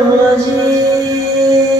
الرجيم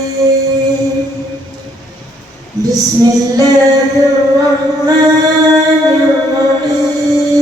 بسم الله الرحمن الرحيم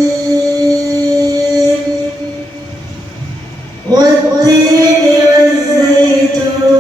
والتين والزيتون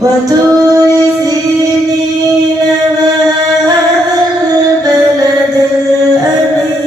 وطور سينين وهذا البلد الأمين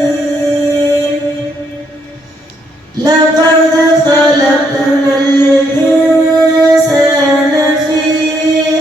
لقد خلقنا الإنسان في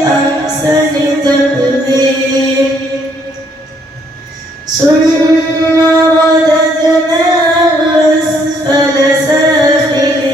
أحسن تقويم ثم رددناه أسفل سافلين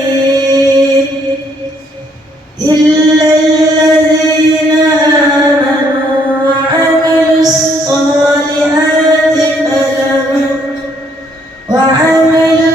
إلا الذين آمنوا وعملوا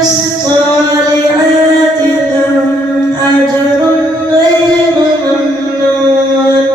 الصالحات لهم أجر غير ممنون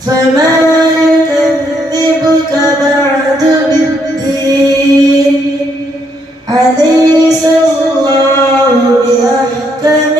فما يكذبك بعد بالدين أليس الله بأحكم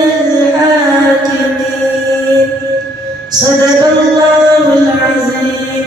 الحاكمين صدق الله العظيم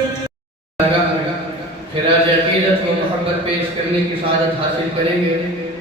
خراج عقیدت و محبت پیش کرنے کی سعادت حاصل کریں گے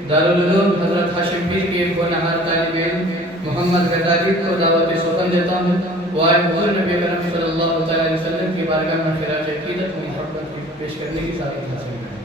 دارالعلوم حضرت ہاشم پیر کے ہونہار طالب علم محمد غداری کو دعوت سخن دیتا ہوں وہ آئے حضور نبی کرم صلی اللہ علیہ وسلم کی بارگاہ میں خراج عقیدت و محبت پیش کرنے کی سعادت حاصل کریں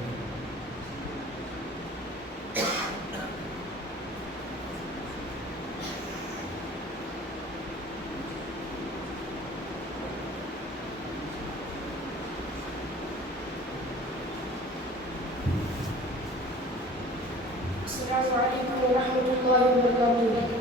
السلام عليكم ورحمة الله وبركاته.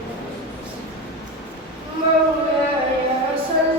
مولاي صل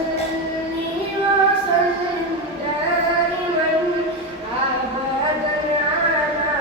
وسلم دائما أبدا على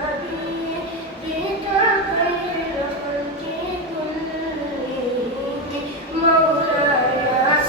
حبيبك خير الخلق كلهم. مولاي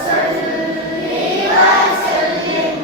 صل وسلم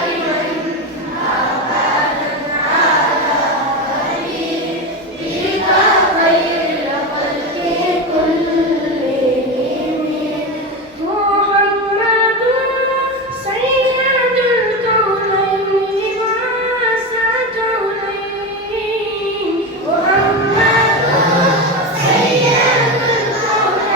دائما أبدا على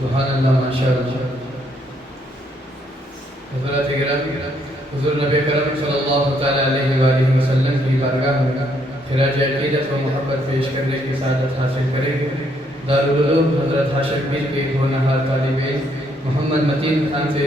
سبحان اللہ ماشاءاللہ حضرات گرامی حضور نبی کرم صلی اللہ علیہ وآلہ وسلم کی بارگاہ میں خراج عقیدت و محبت پیش کرنے کی سعادت حاصل کریں گے دارالعلوم حضرت ہاشم پیر کے ہونہار طالب علم محمد متین خان سے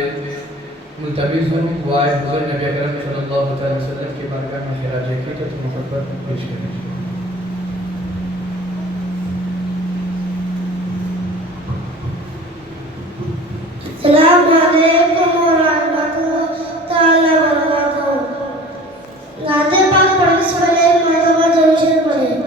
ملتمس ہوں وہ آئے حضور نبی اکرم صلی اللہ علیہ وسلم کی بارگاہ میں خراج عقیدت و محبت پیش کریں. السلام علیکم ورحمۃ اللہ تعالی وبرکاتہ. نعت پاک پڑھنے سے پہلے ایک مرتبہ درود شریف پڑھیں.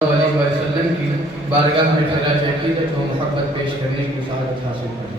علیہ وسلم کی بارگاہ میں خراج عقیدت و محبت پیش کرنے کی سعادت حاصل کریں.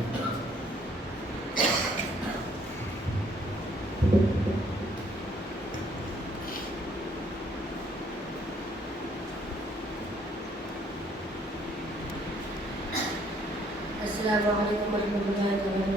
السلام علیکم ورحمۃ اللہ وبرکاتہ.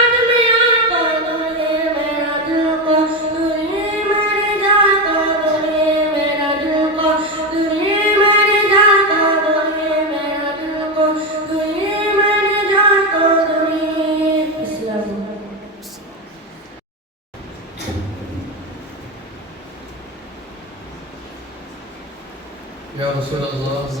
یا رسول اللہ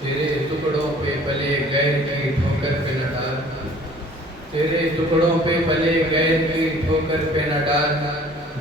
تیرے ٹکڑوں پہ پلے غیر کی ٹھوکر پہ نہ ڈال، تیرے ٹکڑوں پہ پلے غیر کی ٹھوکر پہ نہ ڈال،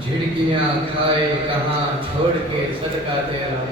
جھڑکیاں کھائے کہاں چھوڑ کے صدقہ تیرا،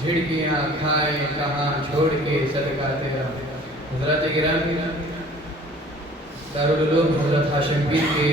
جھڑکیاں کھائے کہاں چھوڑ کے صدقہ تیرا. حضرات گرامی، دارالعلوم حضرت ہاشم پیر کے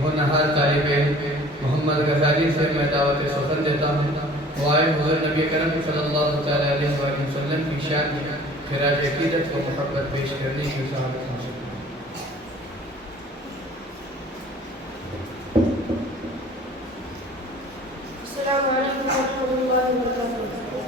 ہونہار طالب علم محمد غزالی سے میں دعوت سخن دیتا ہوں. وہ آئے حضور نبی کرم صلی اللہ علیہ وسلم کی شان میں خراج عقیدت و محبت پیش کرنے کی سعادت حاصل کریں. السلام علیکم ورحمۃ اللہ وبرکاتہ.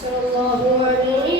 صلی اللہ علیہ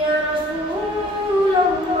یا رسول اللہ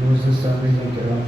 معزز سامعین کرام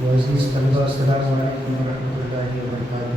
معزز طلبہ السلام علیکم ورحمۃ اللہ وبرکاتہ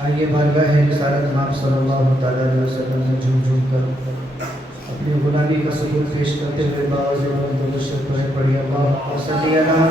آئیے بارگاہ رسالت مآب صلی اللہ تعالیٰ علیہ وسلم میں جھوم جھوم کر اپنی غلامی کا ثبوت پیش کرتے ہوئے باوض پڑھی اللہ صلی علی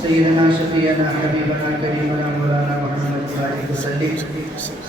سیدنا شفیعنا حبیبنا کریمنا مولانا محمد علیہ وسلم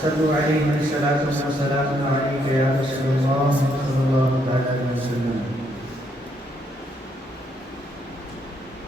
صلو علیہ الصلاۃ والسلام علیک یا رسول اللہ صلی اللہ تعالی علیہ وسلم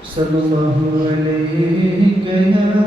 صلی اللہ علیک یا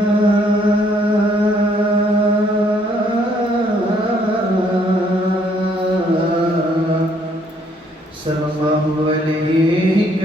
صلی اللہ علیک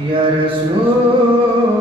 یا رسول اللہ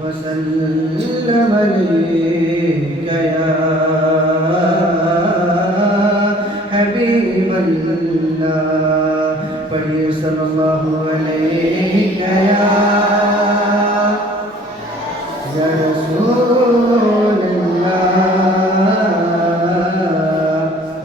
وسلم علیک یا حبیب اللہ پڑھیے صلی اللہ علیک یا رسول اللہ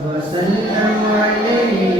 وسلم علیک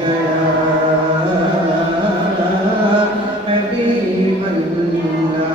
یا حبیب اللہ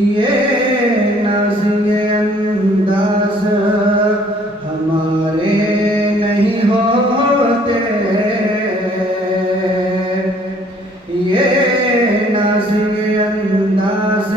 یہ نازِ انداز ہمارے نہیں ہوتے یہ ناز انداز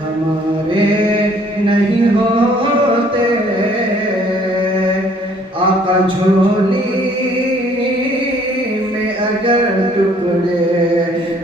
ہمارے نہیں ہوتے آقا جھولی میں اگر ٹکڑے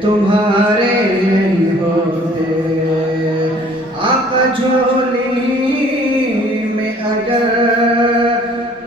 تمہارے نہیں ہوتے آقا جھولی میں اگر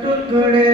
ٹکڑے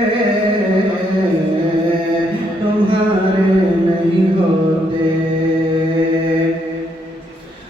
تمہارے نہیں ہوتے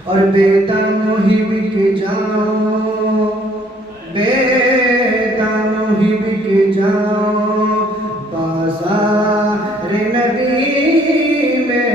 اور بے داموں ہی بک جاؤں بے داموں ہی بک جاؤں بازار نبی میں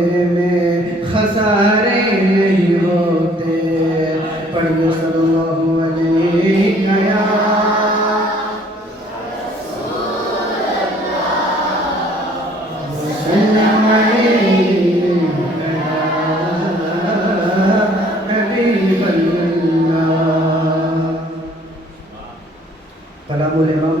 کلام الامام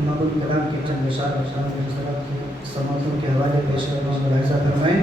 امام الکلام کے چند اشعار کی سماعتوں کے حوالے پیش کرنا ملاحظہ فرمائیں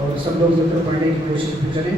اور سب لوگ ذکر پڑھنے کی کوشش بھی کریں.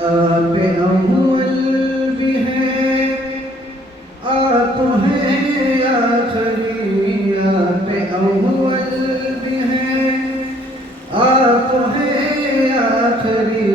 آپ اول بھی ہیں آپ ہیں آخری، آپ اول بھی ہیں آپ ہیں آخری،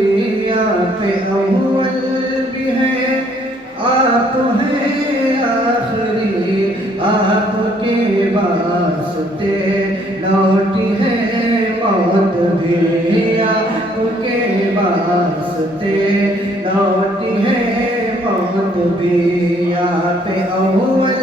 آپ اول بھی ہیں آپ ہیں آخری، آپ کے واسطے لوٹی ہے موت بھی، آپ کے واسطے لوٹی ہے موت بھی. آپ اول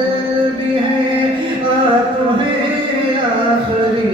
بھی ہیں آپ ہیں آخری،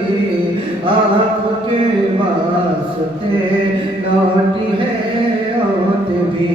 آپ کے واسطے لوٹی ہے موت بھی،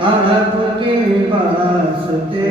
آپ کے واسطے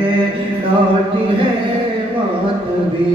لوٹی ہے موت بھی.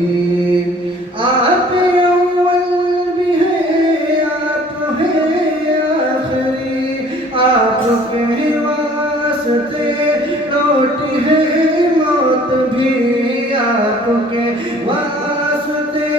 آپ اول بھی ہیں آپ ہیں آخری، آپ کے واسطے لوٹی ہے موت بھی، آپ کے واسطے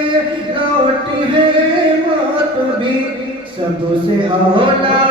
لوٹی ہے موت بھی. سب سے اولا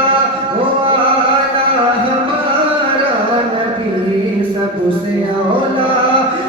وہ اعلیٰ ہمارا نبی، سب سے اولا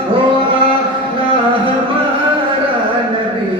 وہ اعلیٰ ہمارا نبی،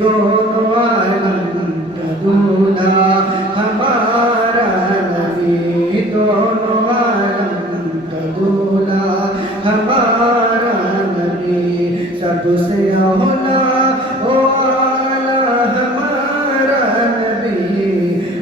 دونوں عالم کا دولہا ہمارا نبی، دونوں عالم کا دولہا ہمارا نبی. سب سے اولا وہ اعلیٰ ہمارا نبی،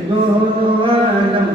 دونوں عالم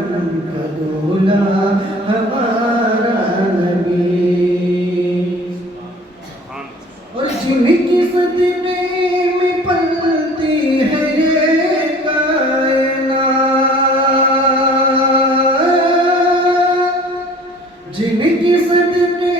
کا دولہا ہمارا نبی. اور جن کی صدمے میں پلتی ہے یہ کائنات، جن کی صدمے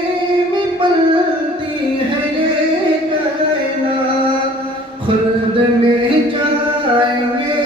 میں پلتی ہے یہ کائنات، خلد میں جائیں گے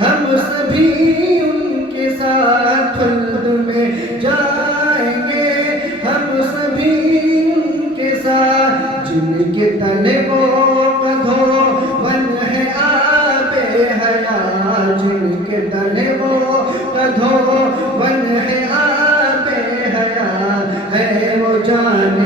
ہم سبھی ان کے ساتھ، خلد میں جائیں گے ہم سبھی ان کے ساتھ. جن کے طلبوں کا دھون ہے آب حیات، جن کے طلبوں کا دھون ہے آب حیات، ہے وہ جان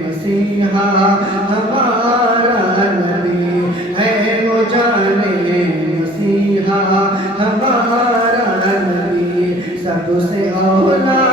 مسیحا ہمارا نبی، ہے وہ جان مسیحا ہمارا نبی. سب سے اولا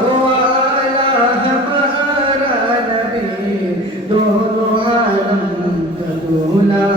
وہ اعلیٰ ہمارا نبی، دونوں عالم کا دولہا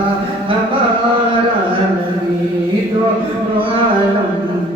ہمارا نبی، دونوں عالم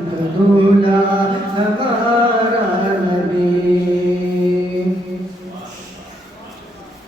کا دولہا ہمارا نبی.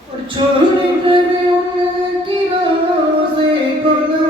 اور چھوڑ کر ان کی روزے کو نہ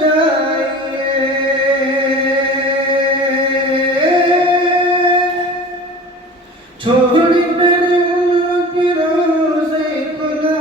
جائیے، چھوڑ کر ان کی روزے کو نہ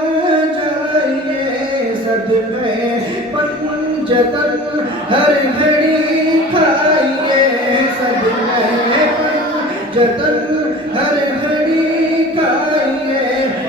جائیے. صدقے پنجتن ہر گھڑی کھائیے، صدقے پنجتن ہر گھڑی کھائیے.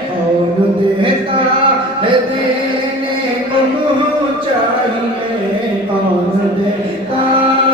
کون دیتا ہے دینے کو منہ چاہیے، کون دیتا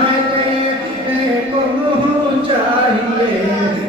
ہے دینے کو منہ چاہیے.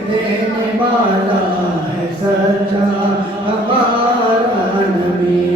دینے والا ہے سچا ہمارا نبی،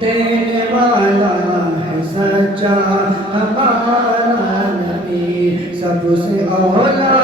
دینے والا ہے سچا ہمارا نبی. سب سے اولا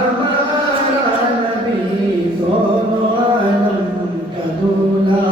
ہمارا نبی، دونوں عالم کا دولہا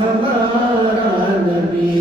ہمارا نبی،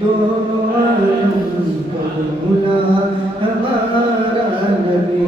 دونوں عالم کا دولہا ہمارا نبی،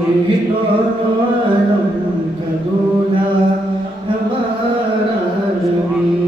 دونوں عالم کا دولہا ہمارا نبی.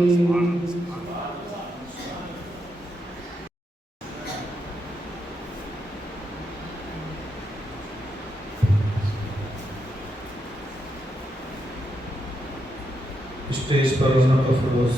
اسٹیج پر رونق افروز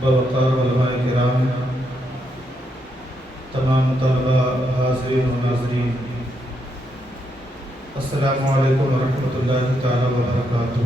باوقار علماء کرام، تمام طلبہ، حاضرین و ناظرین، السلام علیکم ورحمۃ اللہ تعالی وبرکاتہ۔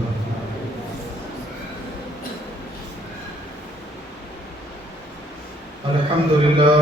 الحمدللہ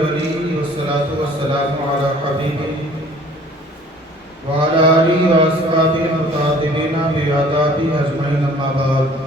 ولی والصلاة والسلام علی حبیبہ وعلی آلہ واصحابہ المتعاقبین بآدابہ اجمعین، اما بعد۔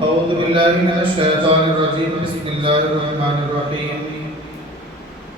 اعوذ باللہ من الشیطان الرجیم، بسم اللہ الرحمن الرحیم۔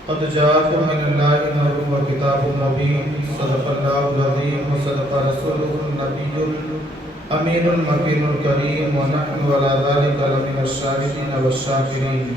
قد جاءکم من اللہ نور وکتاب مبین، صدق اللہ العظیم وصدق رسولہ النبی الامین المکین الکریم، ونحن علی ذلک لمن الشاہدین والشاکرین۔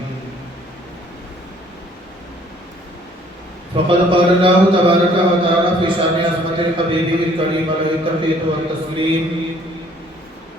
فقد قال اللہ تبارک و تعالی فی شان عظمت حبیبہ الکریم علیہ التحیۃ والتسلیم،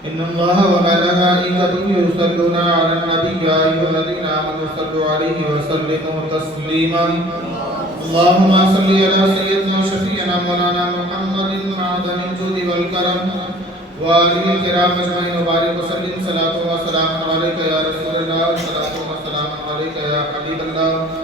ان اللہ وملائکتہ یصلون علی النبی یا ایھا الذین آمنوا صلوا علیہ وسلموا تسلیما۔ اللہم صل علی سیدنا شفیعنا مولانا محمد معدن الجود والکرم وآلہ الکرام اجمعین، وبارک وسلم صلاۃ و سلام علیک یا رسول اللہ، صلاۃ و سلام علیک یا حبیب اللہ۔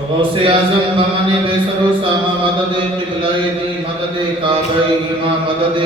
غوث اعظم بمن بیسر و ساما مدد قبلہ دی مدد کعبہ ایما مدد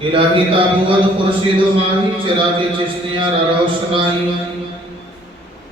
الہی تابوت خورشید و ماہی چراغ چشتیاں روشنائی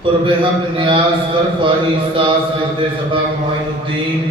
قرب حق نیاز برخواہی ساز رد زباں معین الدین،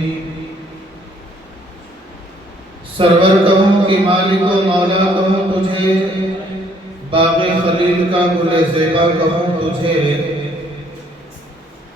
سرور کہوں کہ مالک و مولا کہوں تجھے، باغ خلیل کا گل زیبا کہوں تجھے،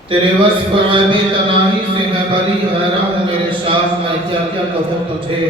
تیرے وصف عیب تناہی سے میں بری حیران ہوں میرے شاہ، میں کیا کیا کہوں تجھے،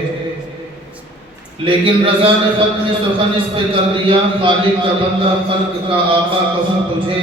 لیکن رضا نے ختم سخن اس پہ کر دیا، خالق کا بندہ خلق کا آقا کہوں تجھے،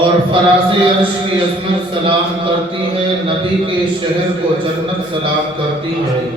اور فراز عرش کی عظمت سلام کرتی ہے، نبی کے شہر کو جنت سلام کرتی ہے۔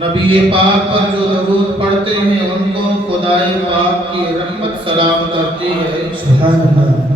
نبی پاک پر جو درود پڑھتے ہیں ان کو خدائے پاک کی رحمت سلام کرتی ہے۔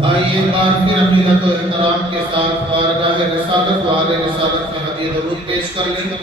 آئیے بار پھر اپنی عزت و احترام کے ساتھ بارگاہ رسالت والے رسالت میں حدیث درود پیش کر لیں۔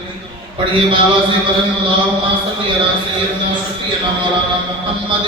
پڑھیے بابا سے بلند اللہم صلی علی سیدنا شفیعنا مولانا محمد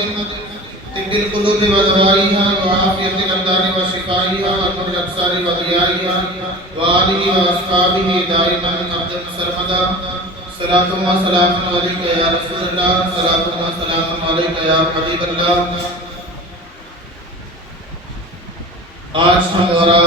طب القلوب ودوائیہا وعافیت الابدان وشفائیہا ونور الابصار وضیائیہا وآلہ واصحابہ دائما ابدا سرمدا۔ صلاۃ و سلام علیک یا رسول اللہ، صلاۃ و سلام علیک یا حبیب اللہ۔ آج ہمارا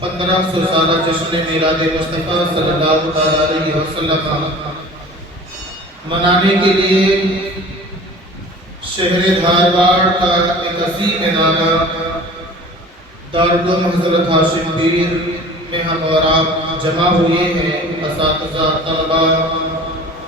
1500 سالہ جشن میلاد مصطفیٰ صلی اللہ علیہ وسلم منانے کے لیے شہر دھارواڑ کا ایک عظیم ادارہ دارالعلوم حضرت ہاشم پیر میں ہم اور آپ جمع ہوئے ہیں، اساتذہ، طلبہ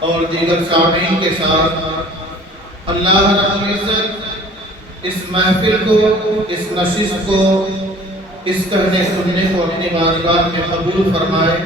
اور دیگر سامعین کے ساتھ۔ اللہ رب العزت اس محفل کو، اس نشست کو، اس کہنے سننے کو اپنی بارگاہ میں قبول فرمائے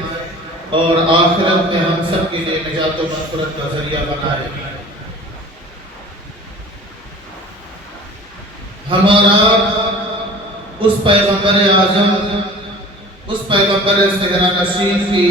اور آخرت میں ہم سب کے لیے نجات و مغفرت کا ذریعہ بنائے۔ ہمارا اس پیغمبر اعظم، اس پیغمبر صحرا نشین کی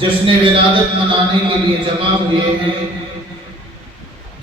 جشن ولادت منانے کے لیے جمع ہوئے ہیں،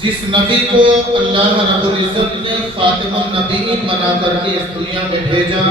جس نبی کو اللہ رب العزت نے خاتم النبیین بنا کر کے اس دنیا میں بھیجا،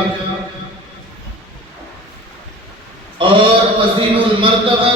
اور عظیم المرتبہ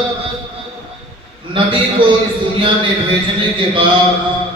نبی کو اس دنیا میں بھیجنے کے بعد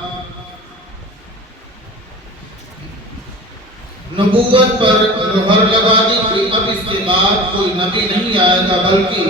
نبوت پر مہر لگا دی کہ اب اس کے بعد کوئی نبی نہیں آئے گا، بلکہ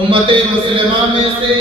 امت مسلمہ میں سے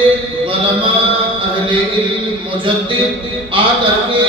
علماء، اہل علم، مجدد آ کر کے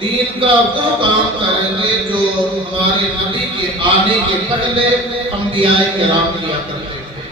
دین کا وہ کام کریں گے جو ہمارے نبی کے آنے کے پہلے انبیاء کرام کیا کرتے تھے۔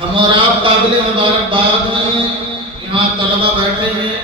ہم اور آپ قابل مبارکباد ہیں، یہاں طلبہ بیٹھے ہیں،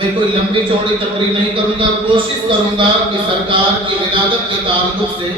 میں کوئی لمبی چوڑی تقریر نہیں کروں گا، کوشش کروں گا کہ سرکار کی ولادت کے تعلق سے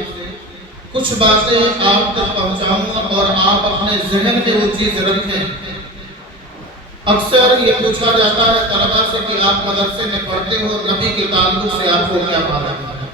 کچھ باتیں آپ تک پہنچاؤں اور آپ اپنے ذہن میں وہ چیز رکھیں۔ اکثر یہ پوچھا جاتا ہے طلبہ سے کہ آپ مدرسے میں پڑھتے ہو، نبی کے تعلق سے آپ کو کیا معلوم ہے؟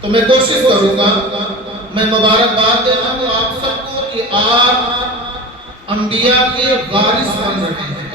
تو میں کوشش کروں گا، میں مبارکباد دیتا ہوں آپ سب کو کہ آپ انبیاء کے وارث بن رہے ہیں۔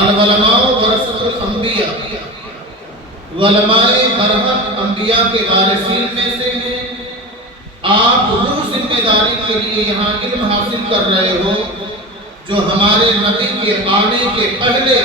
العلماء ورثۃ الانبیاء، علماء برحق انبیاء کے وارثین میں سے ہیں۔ آپ وہ ذمہ داری کے لیے یہاں علم حاصل کر رہے ہو جو ہمارے نبی کے آنے کے پہلے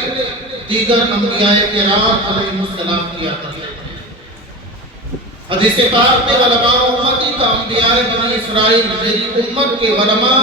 دیگر انبیاء کرام علیہ السلام کیا کرتے تھے۔ حدیث پاک میں علماء امتی کا انبیاء بنی اسرائیل، میری امت کے علماء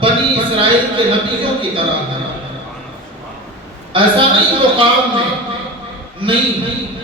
بنی اسرائیل کے نبیوں کی طرح ہے۔ ایسا نہیں مقام میں نہیں،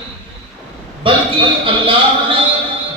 بلکہ اللہ نے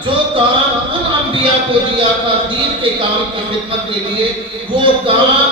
جو کام ان انبیاء کو دیا تھا دین کے کام کی خدمت کے لیے، وہ کام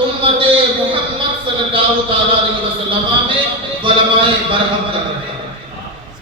امت محمد صلی اللہ علیہ وسلم میں علماء برحق کر رہے ہیں۔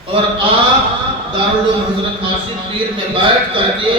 اور آپ دارالعلوم حضرت ہاشم پیر میں بیٹھ کر کے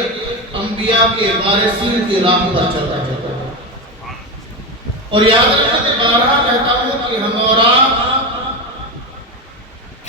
انبیاء کے وارثین کی راہ پر چل رہے ہیں۔ اور یاد رکھیں، بارہا کہتا ہوں کہ ہم اور آپ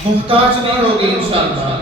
محتاج نہیں ہوگے انشاءاللہ۔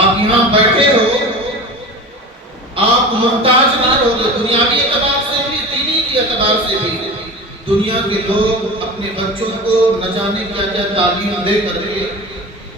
آپ یہاں بیٹھے ہو، آپ محتاج نہیں ہوگے، دنیاوی اعتبار سے بھی، دینی کے اعتبار سے بھی۔ دنیا کے لوگ اپنے بچوں کو نہ جانے کیا کیا تعلیم دے کر کے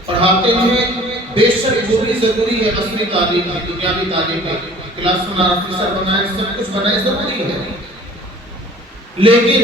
پڑھاتے ہیں، بے شک وہ بھی ضروری ہے، اصلی تعلیم ہے، دنیاوی تعلیم ہے، کلاس میں آفیسر بنائے، سب کچھ بنائے، ضروری ہے۔ لیکن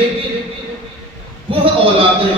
وہ اولادیں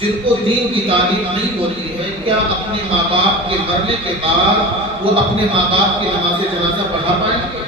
جن کو دین کی تعلیم نہیں ہوتی ہے، کیا اپنے ماں باپ کے مرنے کے بعد وہ اپنے ماں باپ کی نماز جنازہ پڑھا پائیں گے؟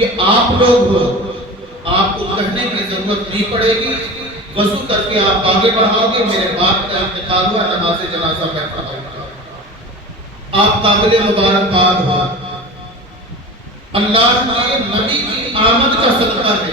یہ آپ لوگ ہو، آپ کو کہنے کی ضرورت نہیں پڑے گی، وضو کر کے آپ آگے بڑھاؤ گے، میرے باپ کا انتقال ہوا، نماز جنازہ میں پڑھاؤں گا، آپ قابل مبارکباد ہو۔ اللہ نے نبی کی آمد کا صدقہ ہے،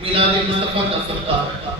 میلاد مصطفیٰ کا صدقہ ہے۔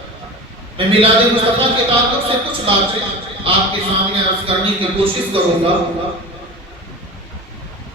میں میلاد مصطفیٰ کے تعلق سے کچھ باتیں آپ کے سامنے عرض کرنے کی کوشش کروں گا۔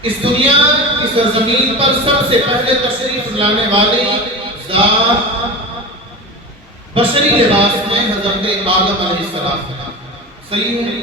اس دنیا کی سرزمین پر سب سے پہلے تشریف لانے والی ذات بشری لباس میں حضرت آدم علیہ السلام ہے۔ صحیح ہے؟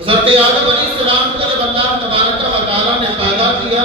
حضرت آدم علیہ السلام کو جب اللہ تبارک و تعالیٰ نے پیدا کیا،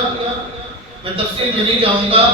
میں تفصیل میں نہیں جاؤں گا،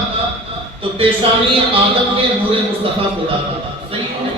تو پیشانی آدم میں نور مصطفیٰ کو ڈالا۔ صحیح ہے؟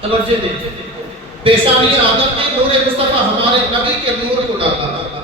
توجہ دیں، پیشانی آدم میں نور مصطفیٰ ہمارے نبی کے نور کو ڈالا،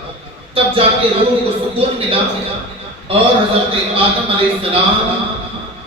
تب جا کے روح کو سکون ملا، اور حضرت آدم علیہ السلام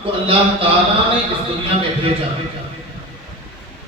کو اللہ تعالیٰ نے اس دنیا میں بھیجا۔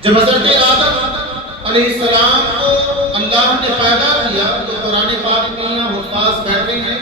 جب حضرت آدم علیہ السلام کو اللہ نے پیدا کیا تو قرآن پاک میں یہاں حفاظ بیٹھے ہیں،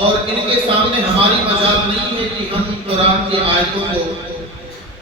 اور ان کے سامنے ہماری مجال نہیں ہے کہ ہم قرآن کی آیتوں کو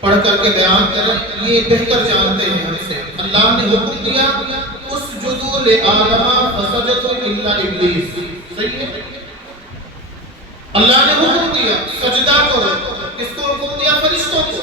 پڑھ کر کے بیان کریں، یہ بہتر جانتے ہیں ہم سے۔ اللہ نے حکم دیا اسجدوا لآدم فسجدوا الا ابلیس۔ صحیح ہے؟ اللہ نے حکم دیا سجدہ کرو، کس کو حکم دیا؟ فرشتوں کو۔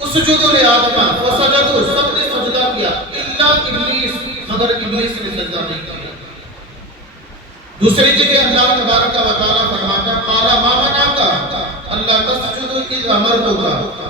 اسجدوا لآدم فسجدوا، سب نے سجدہ کیا، الا ابلیس، مگر ابلیس نے سجدہ نہیں کیا۔ دوسری جگہ اللہ تبارک و تعالیٰ فرماتا ہے قال ما منعک اللہ تسجد اذ امرتک،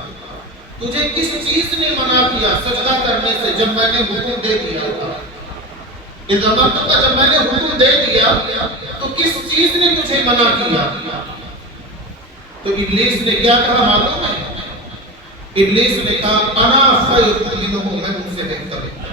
تجھے کس چیز نے منع کیا سجدہ کرنے سے جب میں نے حکم دے دیا تھا؟ اذ امرتک، جب میں نے حکم دے دیا تو کس چیز نے تجھے منع کیا؟ تو ابلیس نے کیا کہا معلوم ہے؟ ابلیس نے کہا انا خیر منہ، میں ان سے بہتر ہوں۔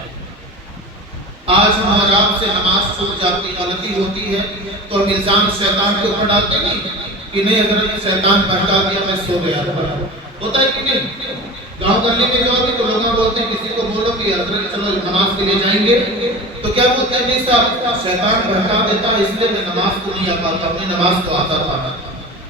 آج ہمارے آپ سے نماز چھوٹ جاتی، غلطی ہوتی ہے تو ہم الزام شیطان کے اوپر ڈالتے نہیں کہ نہیں حضرت شیطان بہکا دیا، میں سو گیا تھا، ہوتا ہے کہ نہیں؟ گاؤں گلی میں جاؤ گے تو لوگ بولتے ہیں، کسی کو بولو کہ حضرت چلو نماز کے لیے جائیں گے تو کیا بولتے ہیں؟ نہیں صاحب شیطان بہکا دیتا اس لیے میں نماز کو نہیں آ پاتا، اپنی نماز کو آتا تھا۔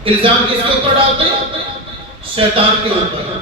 الزام کس کے اوپر ڈالتے ہیں؟ شیطان کے اوپر۔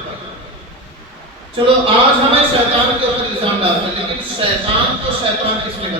چلو آج ہمیں شیطان کے اوپر الزام ڈالتے ہیں، لیکن شیطان کو شیطان کس نے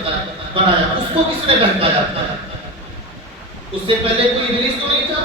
بنایا؟ اس کو کس نے بہکایا تھا؟ اس سے پہلے کوئی ابلیس تو نہیں تھا،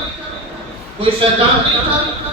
کوئی شیطان نہیں تھا،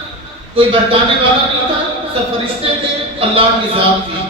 کوئی بہکانے والا نہیں تھا، سب فرشتے تھے، اللہ کی ذات تھی۔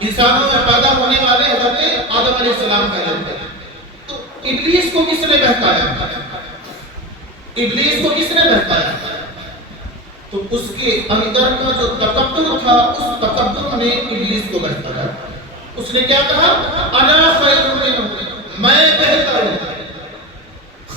انسانوں میں پیدا ہونے والے حضرت آدم علیہ السلام کہلاتے ہیں۔ تو ابلیس کو کس نے بہکایا؟ ابلیس کو کس نے بہکایا؟ تو اس کے اندر کا جو تکبر تھا، اس تکبر نے ابلیس کو بہکایا۔ اس نے کیا کہا؟ انا خیر منہ، میں بہتر ہوں۔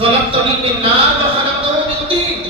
خلقتنی من نار و خلقتہ من طین،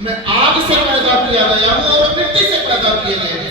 میں آگ سے پیدا کیا گیا ہوں اور مٹی سے پیدا کیا گیا ہے۔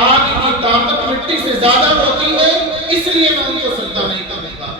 آگ کی طاقت مٹی سے زیادہ ہوتی ہے، اس لیے میں ان کو سجدہ نہیں کروں گا۔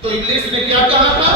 تو ابلیس نے کیا کہا تھا؟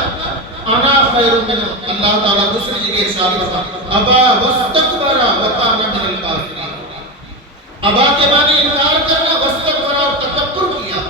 انا خیر منہ، اللہ تعالیٰ دوسری جگہ ارشاد کرتا ابا واستکبر وکان من الکافرین۔ ابا کے معنی انکار کرنا، واستکبر اور تکبر کیا۔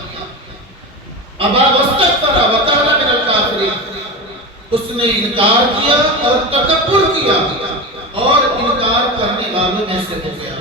ابا واستکبر وکان من الکافرین، اس نے انکار کیا اور تکبر کیا اور انکار کرنے والوں میں سے ہو گیا۔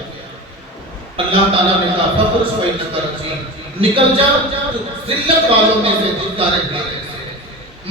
اللہ تعالیٰ نے کہا فخرج فإنک رجیم، نکل جا تو ذلت والوں میں سے دھتکارے گئے۔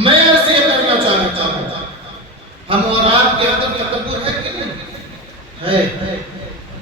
میں عرض یہ کرنا چاہتا ہوں، ہم اور آپ کے اندر تکبر ہے کہ نہیں؟ ہے،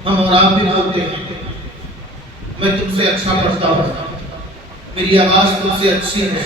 ہم اور آپ بھی بولتے ہیں میں تم سے اچھا پڑھتا ہوں، میری آواز تم سے اچھی ہے۔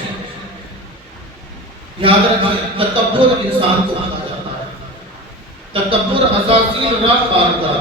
یاد رکھیں تکبر انسان کو کہا جاتا ہے۔ تکبر عزازیل را خاردار،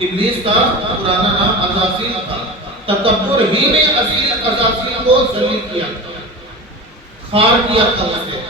ابلیس کا پرانا نام عزازیل تھا۔ تکبر ہی نے عزازیل کو ذلیل کیا، خار کیا تھا اسے۔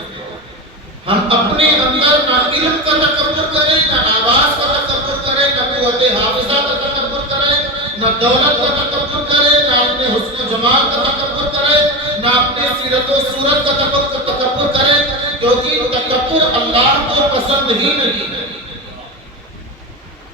ہم اپنے اندر نہ علم کا تکبر کریں، نہ آواز کا تکبر کریں، نہ قوت حافظہ کا تکبر کریں، نہ دولت کا تکبر کریں، نہ اپنے حسن و جمال کا تکبر کریں، نہ اپنے سیرت و صورت کا تکبر کریں، کیونکہ تکبر اللہ کو پسند ہی نہیں ہے۔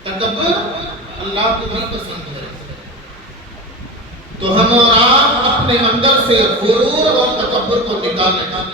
تکبر اللہ کو نہیں پسند ہے۔ تو ہم اور آپ اپنے اندر سے غرور اور تکبر کو نکالیں۔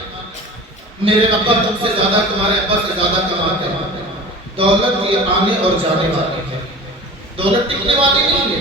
میرے ابا تم سے زیادہ، تمہارے ابا سے زیادہ کماتے ہیں۔ دولت یہ آنے اور جانے والی ہے، دولت ٹکنے والی نہیں ہے۔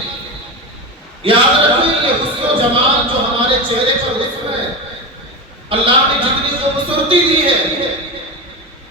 یاد رکھیں یہ حسن و جمال جو ہمارے چہرے پر حسن ہے، اللہ نے جتنی خوبصورتی دی ہے،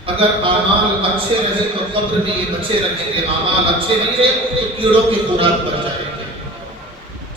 اگر اعمال اچھے رہے تو قبر میں یہ بچے رکھیں گے، اعمال اچھے نہیں رہے تو کیڑوں کی خوراک بن جائیں گے۔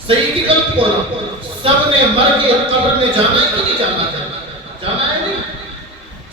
صحیح کی غلط بولا؟ سب نے مر کے قبر میں جانا ہے کہ نہیں جانا ہے؟ جانا ہے نہیں؟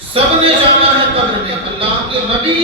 سب نے جانا ہے قبر میں۔ اللہ کے نبی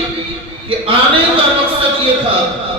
کے آنے کا مقصد یہ تھا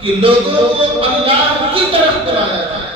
کہ لوگوں کو اللہ کی طرف بلایا جائے،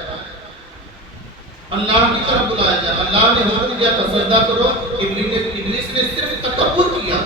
اللہ کی طرف بلایا جائے۔ اللہ نے حکم دیا تھا سجدہ کرو، ابلیس نے صرف تکبر کیا،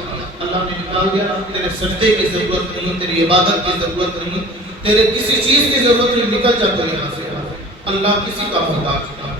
اللہ نے نکال دیا تیرے سجدے کی ضرورت نہیں، تیری عبادت کی ضرورت نہیں، تیرے کسی چیز کی ضرورت نہیں، نکل جا تو یہاں سے۔ اللہ کسی کا محتاج نہیں۔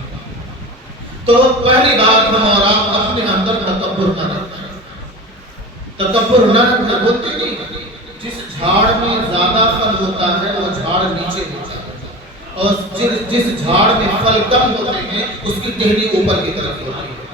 تو پہلی بات ہم اور آپ اپنے اندر تکبر نہ رکھیں۔ تکبر نہ رکھنا بولتے نہیں، جس جھاڑ میں زیادہ پھل ہوتا ہے وہ جھاڑ نیچے ہوتا ہے، اور جس جھاڑ میں پھل کم ہوتے ہیں اس کی ٹہنی اوپر کی طرف ہوتی ہے۔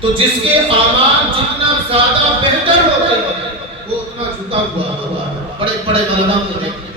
تو جس کے اعمال جتنا زیادہ بہتر ہوتے ہیں وہ اتنا جھکا ہوا ہوتا ہے۔ بڑے بڑے علماء کو دیکھیں،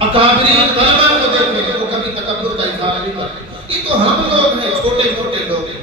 اکابرین علماء کو دیکھیں، وہ کبھی تکبر کا اظہار نہیں کرتے۔ یہ تو ہم لوگ ہیں، چھوٹے موٹے لوگ ہیں،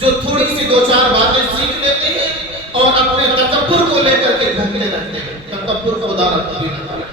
جو تھوڑی سی دو چار باتیں سیکھ لیتے ہیں اور اپنے تکبر کو لے کر کے گھومتے رہتے ہیں۔ تکبر خدا رکھا بھی نہ کرے۔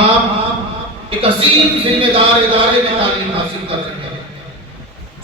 آپ ایک عظیم ذمہ دار ادارے میں تعلیم حاصل کر رہے ہیں،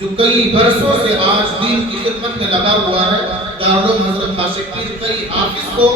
جو کئی برسوں سے آج دین کی خدمت میں لگا ہوا ہے۔ دارالعلوم حضرت عاشق پیر کئی حافظ کو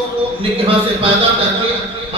نکاح سے پیدا کر کے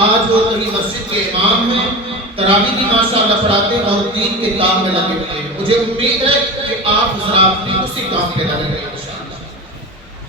آج وہ کہیں مسجد کے امام ہیں، تراویح بھی ماشاءاللہ پڑھاتے ہیں اور دین کے کام میں لگے ہوئے ہیں۔ مجھے امید ہے کہ آپ حضرات بھی اسی کام میں لگے ہوئے ہیں انشاءاللہ۔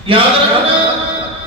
یاد رکھنا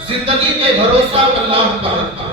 زندگی میں بھروسہ اللہ پر رکھنا،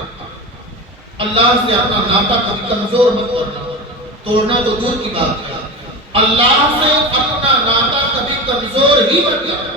اللہ سے اپنا ناطہ کبھی کمزور مت کرنا، توڑنا تو دور کی بات ہے، اللہ سے اپنا ناطہ کبھی کمزور ہی مت کرنا۔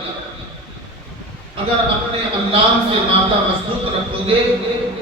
اگر اپنے اللہ سے ناطہ مضبوط رکھو گے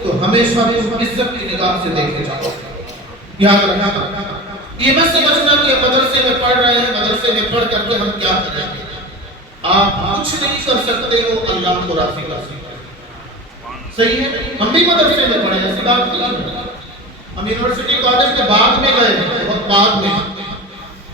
تو ہمیشہ تم عزت کی نگاہ سے دیکھے جاؤ۔ یاد رکھنا یہ مت سمجھنا کہ مدرسے میں پڑھ رہے ہیں، مدرسے میں پڑھ کر کے ہم کیا کریں گے۔ آپ کچھ نہیں کر سکتے ہو اللہ کو راضی کر سکتے ہو۔ صحیح ہے، ہم بھی مدرسے میں پڑھے، ایسی بات نہیں ہے۔ ہم یونیورسٹی کالج کے بعد میں گئے، بہت بعد میں،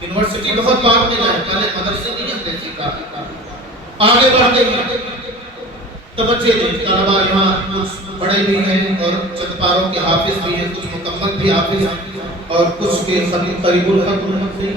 یونیورسٹی بہت بعد میں گئے، پہلے مدرسے نہیں ہم سیکھا۔ آگے بڑھتے ہیں، توجہ دیں، طلباء یہاں کچھ بڑے بھی ہیں اور چند پاروں کے حافظ بھی ہیں، کچھ مکمل بھی حافظ ہیں اور کچھ کے قریب الختم ہیں۔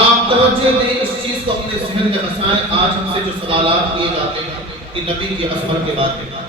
آپ توجہ دیں، اس چیز کو اپنے ذہن میں بسائیں۔ آج ہم سے جو سوالات کیے جاتے ہیں کہ نبی کی عصمت کے بارے میں،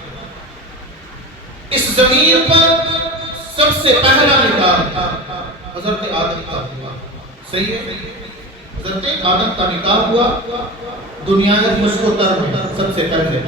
اس زمین پر سب سے پہلا نکاح حضرت آدم کا ہوا، صحیح ہے؟ حضرت آدم کا نکاح ہوا دنیا میں مشکو تر میں سب سے پہلے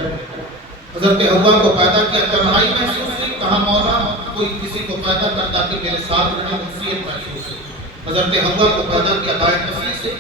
حضرت حوا کو پیدا کیا تنہائی محسوس ہوئی کہا مولا کوئی کسی کو پیدا کرتا کہ میرے ساتھ رہے انسیت محسوس ہوئی حضرت حوا کو پیدا کیا بائے مسیح سے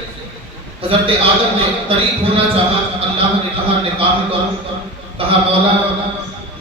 حضرت آدم نے قریب ہونا چاہا اللہ نے کہا نکاح کرو کہا مولا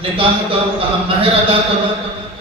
نکاح کرو کہا مہر ادا کرو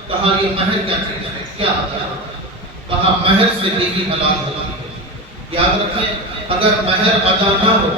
کہا یہ مہر کیا چیز ہے کیا ادا کہا مہر سے بیوی حلال ہوتی ہے یاد رکھیں اگر مہر ادا نہ ہو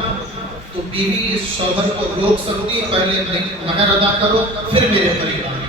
تو بیوی شوہر کو روک سکتی پہلے مہر ادا کرو پھر میرے قریب آئے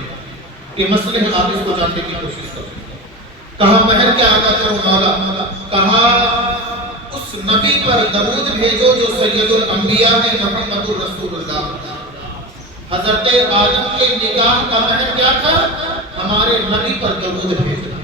یہ مسئلے میں آپ اس کو جاننے کی کوشش کرو کہا مہر کیا ادا کرو مولا کہا اس نبی پر درود بھیجو جو سید الانبیاء ہے محمد الرسول اللہ حضرت آدم کے نکاح کا مہر کیا تھا ہمارے نبی پر درود بھیجو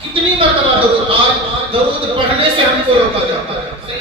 کتنی مرتبہ درود آج درود پڑھنے سے ہم کو روکا جاتا ہے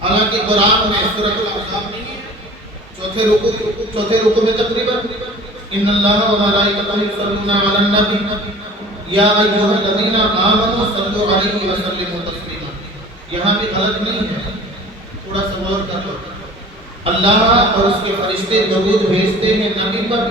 حالانکہ قرآن میں سورۃ الاحزاب نہیں ہے چوتھے رکوع میں تقریباً ان اللہ و ملائکتہ یصلون علی النبی یا ایھا الذین آمنوا صلوا علیہ وسلموا تسلیما یہاں بھی غلط نہیں ہے تھوڑا سا غور کرو اللہ اور اس کے فرشتے درود بھیجتے ہیں نبی پر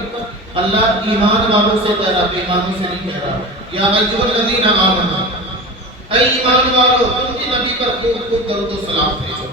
اللہ ایمان والوں سے کہہ رہا بے ایمانوں سے نہیں کہہ رہا یا ایھا الذین آمنوا اے ایمان والو تم بھی نبی پر خوب درود و سلام بھیجو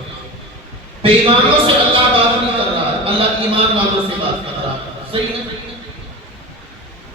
بے ایمانوں سے اللہ بات نہیں کر رہا ہے اللہ ایمان والوں سے بات کر رہا ہے صحیح ہے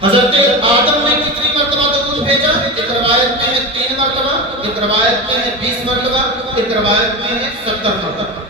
حضرت آدم نے کتنی مرتبہ درود بھیجا ایک روایت میں ہے 3 مرتبہ ایک روایت میں ہے 20 مرتبہ ایک روایت میں ہے 70 مرتبہ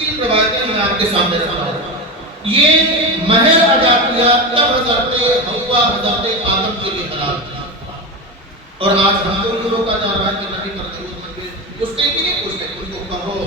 3 روایتیں میں آپ کے سامنے رکھا ہوں یہ مہر ادا کیا تب حضرت حوا حضرت آدم کے لیے حلال تھا اور آج ہم کو روکا جا رہا ہے کہ نبی پر درود نہ بھیجو اس کے لیے پوچھتے ان کو کہو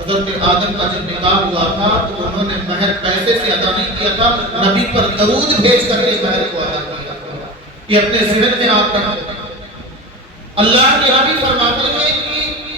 حضرت آدم کا جب نکاح ہوا تھا تو انہوں نے مہر پیسے سے ادا نہیں کیا تھا نبی پر درود بھیج کر کے مہر کو ادا کیا یہ اپنے ذہن میں آپ رکھو اللہ کے نبی فرماتے ہیں کہ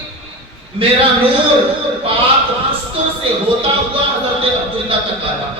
میرا نور پاک رشتوں سے ہوتا ہوا حضرت عبداللہ تک آیا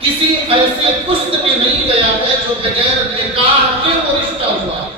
کسی ایسے پشت میں نہیں گیا ہے جو بغیر نکاح کے وہ رشتہ ہوا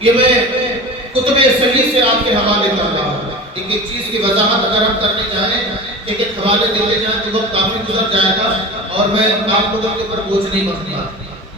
یہ میں کتب صحیح سے آپ کے حوالے کر رہا ہوں ایک ایک چیز کی وضاحت اگر ہم کرنے جائیں ایک ایک حوالے دیتے جائیں تو وقت کافی گزر جائے گا اور میں آپ لوگوں کے اوپر بوجھ نہیں بنتا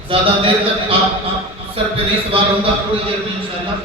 زیادہ دیر تک آپ سر پہ نہیں سوار ہوں گا تھوڑی دیر میں انشاءاللہ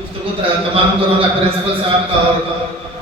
گفتگو تمام کروں گا پرنسپل صاحب کا اور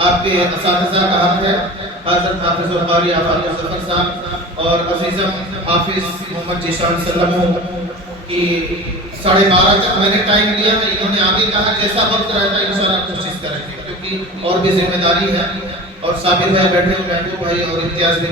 آپ کے اساتذہ کا حق ہے حضرت حافظ القاری آفاق ظفر صاحب اور عزیزم حافظ محمد جیشان سلموں کی 12:30 تک میں نے ٹائم لیا ہے انہوں نے آگے کہا جیسا وقت رہتا ہے انشاءاللہ کوشش کریں گے کیونکہ اور بھی ذمہ داری ہے اور صابر بھائی بیٹھے ہوئے محبوب بھائی اور امتیاز بھی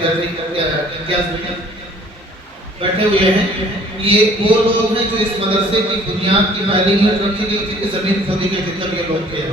بیٹھے ہوئے ہیں یہ وہ لوگ ہیں جو اس مدرسے کی بنیاد کی پہلی نیت رکھی گئی تھی کہ زمین کھودی کے جتنے یہ لوگ تھے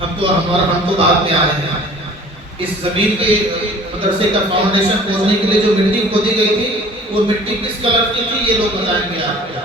ہم تو بعد میں آئے ہیں اس زمین کے مدرسے کا فاؤنڈیشن کھودنے کے لیے جو مٹی کھودی گئی تھی وہ مٹی کس کلر کی تھی یہ لوگ بتائیں گے آپ کو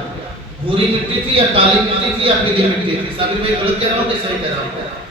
بھوری مٹی تھی یا کالی مٹی تھی یا پیلی مٹی تھی صابر بھائی غلط کہہ رہا ہوں کہ صحیح کہہ رہا ہوں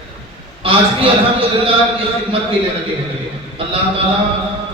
آج بھی الحمدللہ یہ خدمت کے لیے لگے ہوئے ہیں اللہ تعالیٰ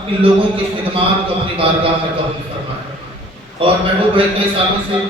ان لوگوں کی خدمات کو اپنی بارگاہ میں قبول فرمائے اور محبوب بھائی کئی سالوں سے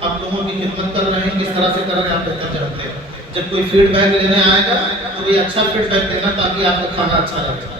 آپ لوگوں کی خدمت کر رہے ہیں کس طرح سے کر رہے ہیں آپ بہتر جانتے ہیں جب کوئی فیڈ بیک لینے آئے گا تو یہ اچھا فیڈ بیک دینا تاکہ آپ کو کھانا اچھا لگے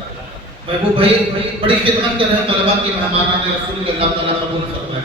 محبوب بھائی بڑی خدمت کر رہے ہیں طلباء کی مہمانان رسول کے اللہ تعالیٰ قبول فرمائے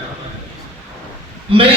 میں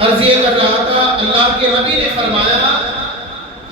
عرض یہ کر رہا تھا اللہ کے نبی نے فرمایا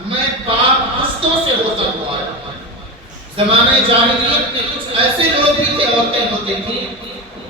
میں پاک پشتوں سے ہوتا ہوا آیا زمانے جاہلیت میں کچھ ایسے لوگ بھی تھے عورتیں ہوتی تھیں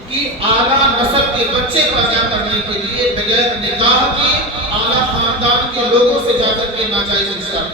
کہ اعلیٰ نسل کے بچے پیدا کرنے کے لیے بغیر نکاح کے اعلیٰ خاندان کے لوگوں سے جا کر کے ناجائز انشاء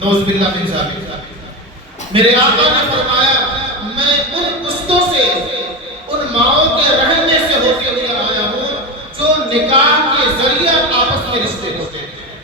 نوز باللہ من ذالک میرے آقا نے فرمایا میں ان پشتوں سے ان ماؤں کے رحم میں سے ہوتے ہوئے آیا ہوں جو نکاح کے ذریعہ آپس میں رشتے ہوتے ہیں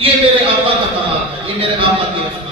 یہ میرے آقا کا کمال ہے یہ میرے آقا کی رسول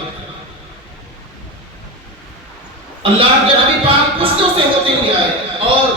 اللہ کے نبی پاک پشتوں سے ہوتے ہوئے آئے اور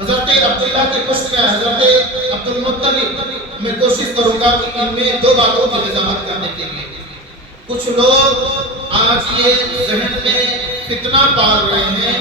حضرت عبداللہ کی پشت میں حضرت عبد المطلب میں کوشش کروں گا کہ ان میں 2 باتوں کی وضاحت کرنے کے لیے کچھ لوگ آج یہ ذہن میں فتنہ پال رہے ہیں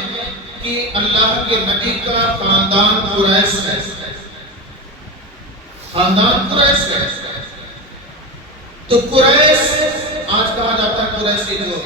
کہ اللہ کے نبی کا خاندان قریش ہے خاندان قریش ہے. تو قریش آج کہا جاتا ہے قریشی جو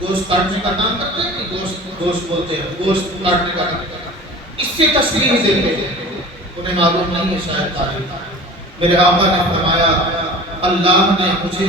گوشت کاٹنے کا کام کرتے ہیں کہ گوشت بولتے ہیں گوشت کاٹنے کا کام کرتے ہیں. اس سے تشریح دیتے ہیں. انہیں معلوم نہیں ہے شاید تاریخ. میرے آقا نے فرمایا اللہ نے مجھے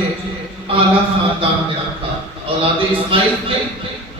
اعلیٰ خاندان میں رکھا. اولاد اسماعیل کے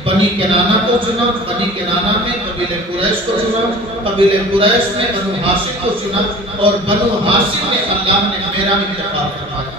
بنی کنانہ کو چنا. بنی کنانہ میں قبیلہ قریش کو چنا. قبیلہ قریش میں بنو ہاشم کو چنا. اور بنو ہاشم میں اللہ نے میرا انتخاب فرمایا.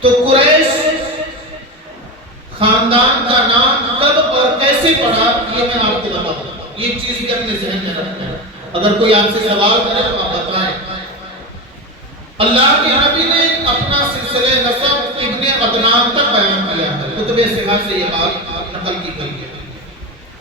تو قریش خاندان کا نام کب اور کیسے پڑا یہ میں آپ کو بتاؤں. یہ چیز بھی اپنے ذہن میں رکھیں. اگر کوئی آپ سے سوال کرے تو آپ بتائیں. اللہ کے نبی نے اپنا سلسلہ نسب ابن عدنان تک بیان کیا ہے. کتب سیرہ سے یہ بات نقل کی گئی ہے.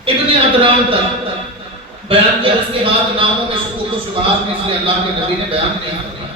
ابن عدنان تک بیان کیا. اس کے بعد ناموں میں شکوک و شبہات میں اس لیے اللہ کے نبی نے بیان نہیں کیا.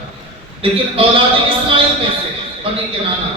لیکن اولاد اسماعیل میں سے بنی کنانہ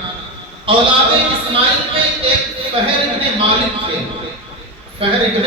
اولاد اسماعیل میں ایک فہر ابن مالک تھے. فہر ابن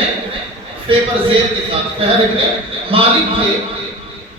فیبر زیر کے ساتھ فہر ابن مالک تھے.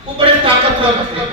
وہ بڑے طاقتور تھے.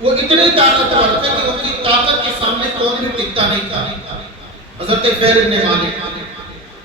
وہ اتنے طاقتور تھے کہ ان کی طاقت کے سامنے کون بھی ٹکتا نہیں تھا. حضرت فہر ابن مالک.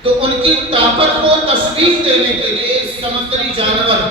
تو ان کی طاقت کو تشبیہ دینے کے لیے سمندری جانور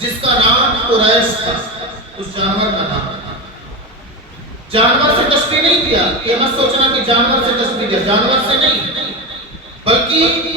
جس کا نام قریش تھا اس جانور کا نام جانور سے تشبیہ نہیں دیا. یہ مت سوچنا کہ جانور سے تشبیہ دیا. جانور سے نہیں بلکہ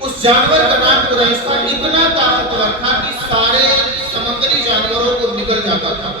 اس جانور کا نام قریش تھا. اتنا طاقتور تھا کہ سارے سمندری جانوروں کو نگل جاتا تھا.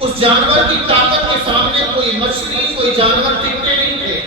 اس جانور کی طاقت کے سامنے کوئی مچھلی کوئی جانور ٹکتے نہیں تھے.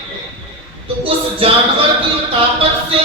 تو اس جانور کی طاقت سے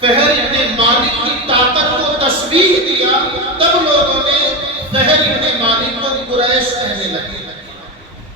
فہر ابن مالک کی طاقت کو تشبیہ دیا. تب لوگوں نے فہر ابن مالک کو قریش کہنے لگے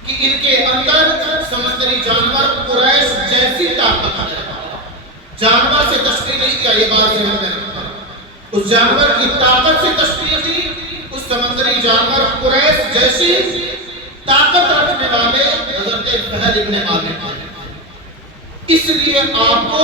کہ ان کے اندر سمندری جانور قریش جیسی طاقت ہے. جانور سے تشبیہ نہیں کیا. یہ بات ذہن میں رکھنا. اس جانور کی طاقت سے تشبیہ دی. اس سمندری جانور قریش جیسی طاقت رکھنے والے حضرت فہر ابن مالک ہیں. اس لیے آپ کو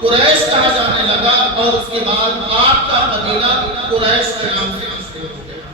قریش کہا جانے لگا اور اس کے بعد آپ کا قبیلہ قریش کے نام سے مشہور ہو گیا.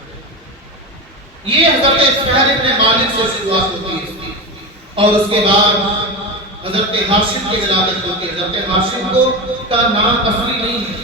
یہ حضرت فہر ابن مالک سے شروعات ہوتی ہے. اور اس کے بعد حضرت ہاشم کی ولادت ہوتی ہے. حضرت ہاشم کو کا نام اصلی نہیں ہے.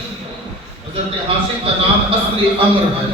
حضرت ہاشم کا نام اصلی عمر ہے.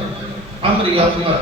عمر یا عمر.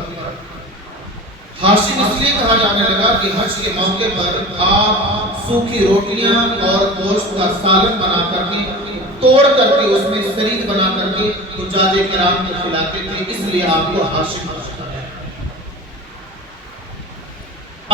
ہاشم اس لیے کہا جانے لگا کہ حج کے موقع پر آپ سوکھی روٹیاں اور گوشت کا سالن بنا کر کے توڑ کر کے اس میں سرید بنا کر کے حجاج کرام کو کھلاتے تھے. اس لیے آپ کو ہاشم کہا ہے.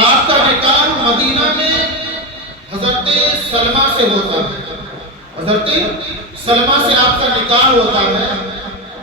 آپ کا نکاح مدینہ میں حضرت سلمہ سے ہوتا ہے. حضرت سلمہ سے آپ کا نکاح ہوتا ہے.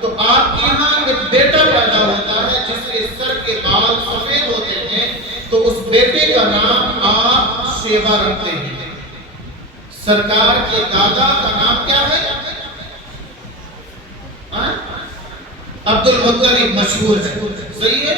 تو آپ کے یہاں ایک بیٹا پیدا ہوتا ہے جس کے سر کے بال سفید ہوتے ہیں. تو اس بیٹے کا نام آپ شیبہ رکھتے ہیں. سرکار کے دادا کا نام کیا ہے؟ عبد المطلب مشہور ہے. صحیح ہے.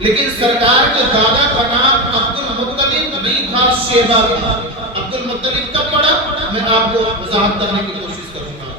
لیکن سرکار کے دادا کا نام عبد المطلب نہیں تھا, شیبہ تھا. عبد المطلب کب پڑا میں آپ کو وضاحت کرنے کی کوشش کروں گا.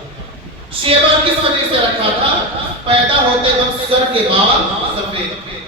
شیبہ کس وجہ سے رکھا تھا؟ پیدا ہوتے وقت سر کے بال سفید تھے.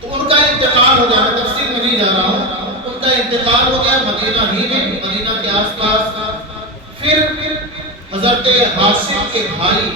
تو ان کا انتقال ہو گیا. میں تفصیل میں نہیں جا رہا ہوں. ان کا انتقال ہو گیا مدینہ ہی میں, مدینہ کے آس پاس. پھر حضرت ہاشم کے بھائی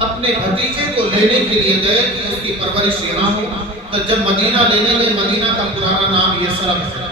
اپنے بھتیجے کو لینے کے لیے گئے کہ اس کی پرورش یہاں ہو. تو جب مدینہ لینے گئے, مدینہ کا پرانا نام یثرب ہے,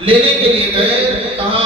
لینے کے لیے گئے, کہا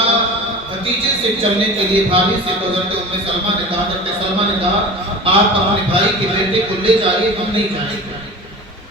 بھتیجے سے چلنے کے لیے بھائی سے. تو حضرت ام سلمہ نے کہا, حضرت سلمہ نے کہا آپ اپنے بھائی کے بیٹے کو لے جائیے, ہم نہیں جائیں گے.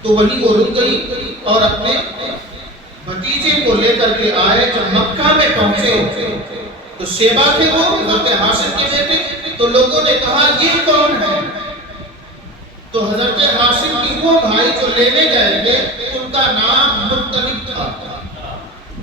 تو وہیں وہ رک گئی اور اپنے بھتیجے کو لے کر کے آئے. جب مکہ میں پہنچے تو شیبہ تھے وہ حضرت ہاشم کے بیٹے. تو لوگوں نے کہا یہ کون ہے؟ تو حضرت ہاشم کی وہ بھائی جو لینے گئے تھے ان کا نام مطلب تھا.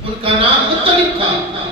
ان کا نام مطلب تھا.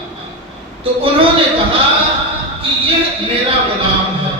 تو انہوں نے کہا کہ یہ میرا غلام ہے.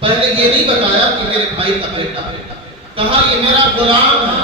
پہلے یہ نہیں بتایا کہ میرے بھائی کا بیٹا ہے, کہا یہ میرا غلام ہے.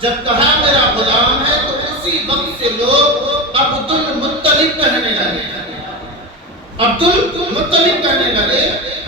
جب کہا میرا غلام ہے تو اسی وقت سے لوگ عبد المطلب کہنے لگے. عبد المطلب کہنے لگے.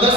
10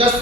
10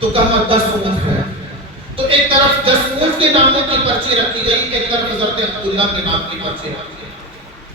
تو کہا 10 اونٹ ہے. تو ایک طرف 10 اونٹ کے ناموں کی پرچی رکھی گئی, ایک طرف حضرت عبداللہ کے نام کی پرچی رکھی گئی.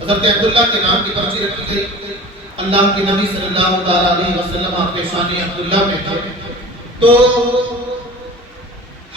حضرت عبداللہ کے نام کی پرچی رکھی گئی. اللہ کے نبی صلی اللہ علیہ وسلم پیشانی عبداللہ میں تھے, تو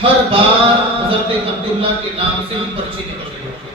ہر بار حضرت عبداللہ کے نام سے ہی پرچی نکل رہی ہوتی.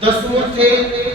10 اونٹ تھے,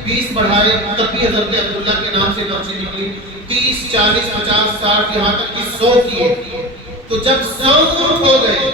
20 بڑھائے, تب بھی حضرت عبداللہ کے نام سے پرچی نکلی. 30, 40, 50, 60 یہاں تک کہ 100 کیے. تو جب 100 اونٹ ہو گئے,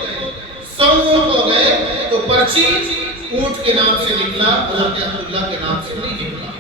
100 اونٹ ہو گئے, تو پرچی اونٹ کے نام سے نکلا, حضرت عبداللہ کے نام سے نہیں نکلا.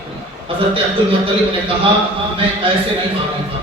حضرت عبدالمطلب نے کہا میں ایسے نہیں مانوں گا,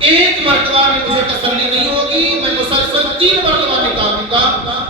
ایک مرتبہ میں مجھے تسلی نہیں ہوگی, میں مسلسل 3 مرتبہ نکالوں گا,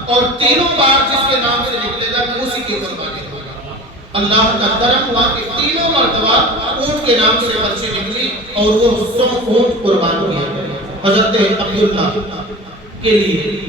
اور تینوں بار جس کے نام سے نکلے گا میں اسی کی قربانی کروں گا. اللہ کا کرم ہوا کہ تینوں مرتبہ اونٹ کے نام سے پرچی نکلی, اور وہ 100 اونٹ قربان کیے حضرت عبداللہ کے لیے.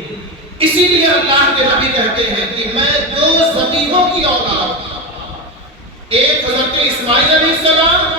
اسی لیے اللہ کے نبی کہتے ہیں کہ میں 2 ذبیحوں کی اولاد ہوں. ایک حضرت اسماعیل علیہ السلام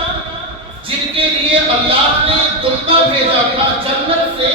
جن کے لیے اللہ نے دمبا بھیجا تھا جنت سے,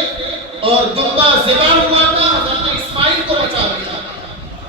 اور دمبا ذبح ہوا تھا, حضرت اسماعیل کو بچا لیا.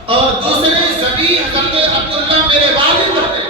اور دوسرے ذبیح حضرت عبداللہ میرے والد تھے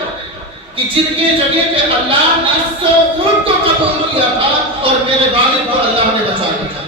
کہ جن کے جگہ پہ اللہ نے 100 اونٹ کو قبول کیا تھا, اور میرے والد کو اللہ نے بچا لیا.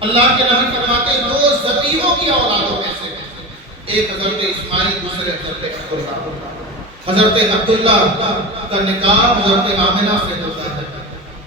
اللہ کے نبی فرماتے ہیں 2 ذبیحوں کی اولادوں میں سے ایک حضرت اسماعیل, دوسرے حضرت عبداللہ. حضرت عبداللہ کا نکاح حضرت آمنہ سے ہوتا ہے.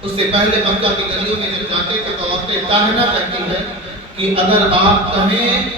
اس سے پہلے مکہ کی گلیوں میں جب جاتے تھے تو عورتیں کاہنہ کہتی ہے کہ اگر آپ کہیں,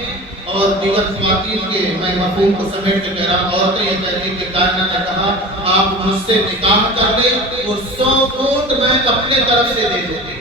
اور دیگر خواتین کے میں مفہوم کو سمیٹ کے کہہ رہا ہوں, عورتیں یہ کہتی کہ کاہنہ نے کہا آپ مجھ سے نکاح کر لیں, وہ 100 اونٹ میں اپنے طرف سے دے دوں.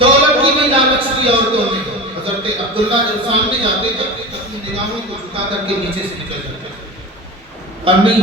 دولت کی بھی لالچ کی عورتوں نے. حضرت عبداللہ جب سامنے جاتے تھے اپنی نگاہوں کو جھکا کر کے نیچے سے نکل جاتے. امی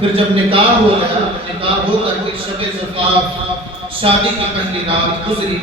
پھر جب نکاح ہو گیا, نکاح ہو کر کے شب زفاف شادی کی پہلی رات گزری,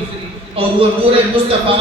اور وہ نور مصطفیٰ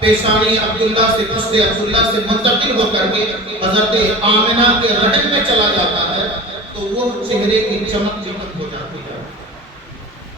پیشانی عبداللہ سے پشت عبداللہ سے منتقل ہو کر کے حضرت آمنہ کے رحم میں چلا جاتا ہے, تو وہ چہرے کی چمک ختم ہو جاتی ہے.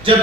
جب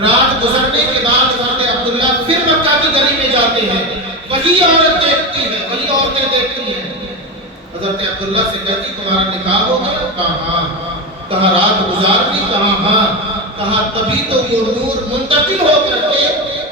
رات گزرنے کے بعد حضرت عبداللہ پھر مکہ کی گلی میں جاتے ہیں, وہی عورت دیکھتی ہے, وہی عورتیں دیکھتی ہیں. حضرت عبداللہ سے کہتی تمہارا نکاح ہو گیا؟ کہا ہاں. کہا رات گزار دی؟ کہا ہاں. کہا تبھی تو وہ نور منتقل ہو کر کے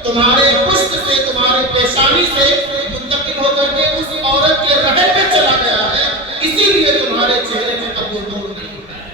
تمہارے پشت سے, تمہارے پیشانی سے منتقل ہو کر کے اس عورت کے رحم میں چلا گیا ہے, اسی لیے تمہارے چہرے میں اب وہ نور نہیں ہے.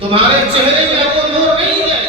تمہارے چہرے میں اب وہ نور نہیں ہے.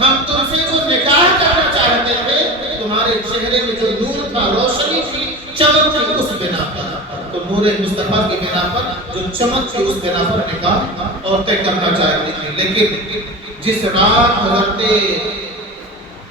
ہم تم سے جو نکاح کرنا چاہتے تھے, تمہارے چہرے میں جو نور تھا, روشنی تھی, چمک تھی, اس بنا پر, تو نور مصطفیٰ کی بنا پر جو چمک تھی اس بنا پر نکاح عورتیں کرنا چاہتی تھی. لیکن جس رات حضرت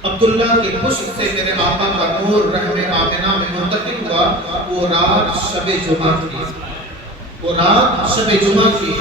عبداللہ کے پشت سے میرے آقا کا نور رحم آمنہ میں منتقل ہوا, وہ رات شب جمعہ تھی. وہ رات شب جمعہ تھی.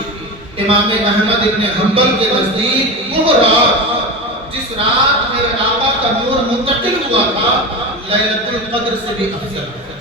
امام احمد ابن حنبل کے نزدیک وہ رات جس رات میرے آقا کا نور منتقل ہوا تھا, لیلۃ القدر سے بھی افضل ہے.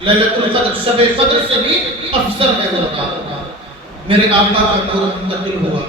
لیلۃ القدر شب قدر سے بھی افضل ہے وہ رات. میرے آقا کا نور منتقل ہوا.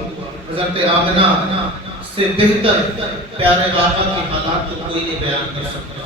حضرت آمنہ سے بہتر پیارے آقا کی حالات کو کوئی نہیں بیان کر سکتا,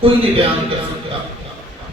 کوئی نہیں بیان کر سکتا.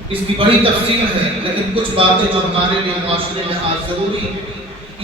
اس کی بڑی تفصیل ہے, لیکن کچھ باتیں جو ہمارے لیے معاشرے میں آج ضروری ہیں.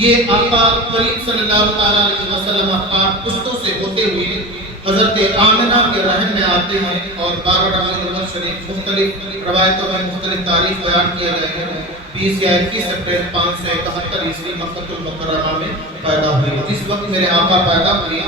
یہ آقا کریم صلی اللہ علیہ وسلم پاک پشتوں سے ہوتے ہوئے حضرت آمنہ کے رحم میں آتے ہیں, اور 12 ربیع الاول شریف مختلف روایتوں میں مختلف تاریخ بیان کیے گئے ہیں. 20 یا 21 اپریل 571 عیسوی مکہ المکرمہ میں پیدا ہوئی. جس وقت میرے آقا پیدا ہوئے,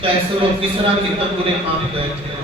کیسر و کسریٰ کی تکبیریں کام گئے تھے.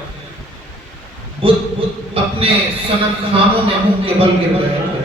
بدھ اپنے صنم خانوں میں منہ کے بل گر رہے تھے.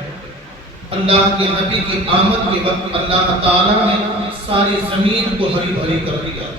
اللہ کے نبی کی آمد کے وقت اللہ تعالیٰ نے ساری زمین کو ہری بھری کر دیا.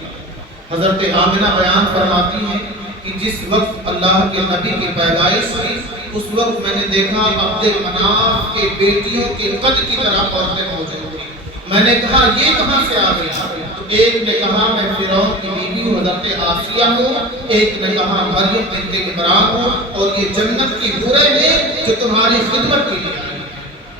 حضرت آمنہ بیان فرماتی ہیں کہ جس وقت اللہ کے نبی کی پیدائش ہوئی, اس وقت میں نے دیکھا عبد مناف کے بیٹیوں کے قد کی طرح عورتیں موجود تھیں. میں نے کہا یہ کہاں سے آ گئی؟ تو ایک نے کہا میں فرعون کی بیوی ہوں, حضرت آسیہ ہوں. ایک نے کہا مریم بنت عمران ہوں, اور یہ جنت کی حوریں ہیں جو تمہاری خدمت کے لیے آئی.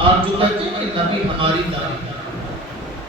آپ جو کہتے ہیں کہ نبی ہماری طرح,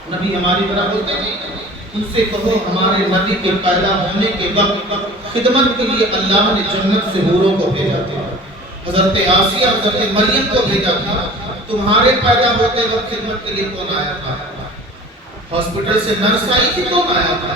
نبی ہماری طرح ہوتے ہیں, ان سے کہو ہمارے نبی کے پیدا ہونے کے وقت خدمت کے لیے اللہ نے جنت سے حوروں کو بھیجا تھا. حضرت آسیہ حضرت مریم کو بھیجا تھا. تمہارے پیدا ہوتے وقت خدمت کے لیے کون آیا تھا؟ ہاسپٹل سے نرس آئی تھی، کون آیا تھا؟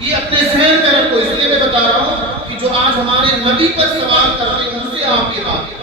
یہ اپنے ذہن میں رکھو. اس لیے میں بتا رہا ہوں کہ جو آج ہمارے نبی پر سوال کرتے ہیں ان سے آپ یہ بات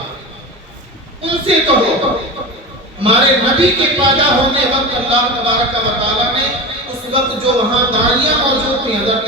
ان سے کہو ہمارے نبی کے پیدا ہونے وقت اللہ تبارک و تعالیٰ نے اس وقت جو وہاں داعیاں موجود تھیں، حضرت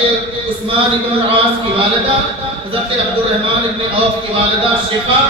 عثمان ابن عاص کی والدہ، حضرت عبد الرحمن ابن عوف کی والدہ شفا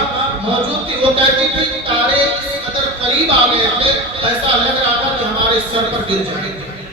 موجود تھی. وہ کہتی تھی تارے اس قدر قریب آ گئے تھے ایسا لگ رہا تھا کہ ہمارے سر پر گر جائیں گے.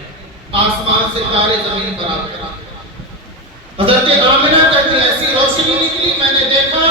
آسمان سے تارے زمین پر آ گئے. حضرت آمنہ کہتی ایسی روشنی نکلی، میں نے دیکھا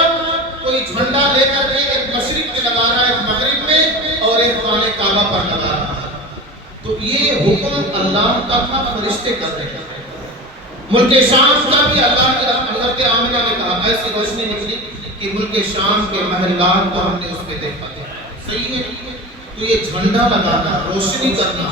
کوئی جھنڈا لے کر کے ایک مشرق میں لگا رہا ہے، ایک مغرب میں، اور ایک خانہ کعبہ پر لگا رہا ہے. تو یہ حکم اللہ کا تھا، فرشتے کر رہے ہیں. ملک شام کا بھی اللہ کے حضرت آمنہ نے کہا ایسی روشنی نکلی کہ ملک شام کے محلات کو ہم نے اس میں دیکھا. صحیح ہے. تو یہ جھنڈا لگانا، روشنی کرنا،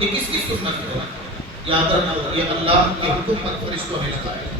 یہ کس کی سنت ہے؟ یاد رکھو یہ اللہ کے حکم پر فرشتوں نے لگایا.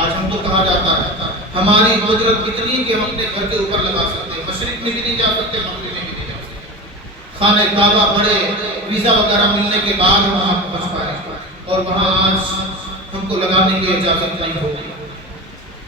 آج ہم تو کہا جاتا ہے ہماری قدرت اتنی کہ ہم اپنے گھر کے اوپر لگا سکتے ہیں، مشرق میں بھی نہیں جا سکتے، مغرب میں بھی نہیں جا سکتے. خانہ کعبہ بڑے ویزا وغیرہ ملنے کے بعد ہم وہاں پہنچ پائے، اور وہاں آج ہم کو لگانے کی اجازت نہیں ہوگی.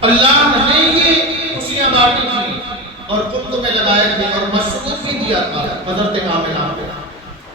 اللہ نے یہ خوشیاں بانٹی تھی اور قطب میں لگائے تھے اور مشروط بھی دیا تھا حضرت آمنہ کو.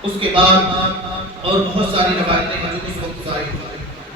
اس کے بعد اور بہت ساری روایتیں ہیں جو اس وقت ظاہر ہوئی.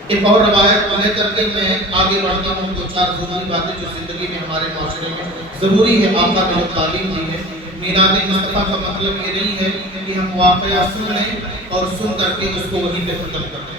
ایک اور روایت کو لے کر کے میں آگے بڑھتا ہوں. دو چار ضروری باتیں جو زندگی میں ہمارے معاشرے میں ضروری ہے. آقا نے جو تعلیم دی ہے، میلاد مصطفیٰ کا مطلب یہ نہیں ہے کہ ہم واقعہ سن لیں اور سن کر کے اس کو وہیں پہ ختم کر دیں.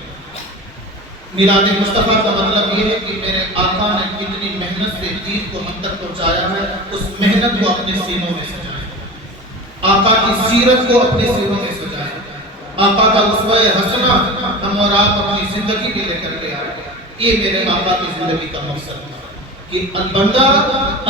میلاد مصطفیٰ کا مطلب یہ ہے کہ میرے آقا نے کتنی محنت سے دین کو ہم تک پہنچایا ہے، اس محنت کو اپنے سینوں میں سجائیں. آقا کی سیرت کو اپنے سینوں میں سجائیں. آقا کا اسوہ حسنہ ہم اور آپ اپنی زندگی میں لے کر کے آئے. یہ میرے آقا کی زندگی کا مقصد تھا کہ بندہ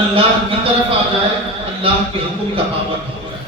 اللہ کی طرف آ جائے، اللہ کے حکم کا پابند ہو جائے.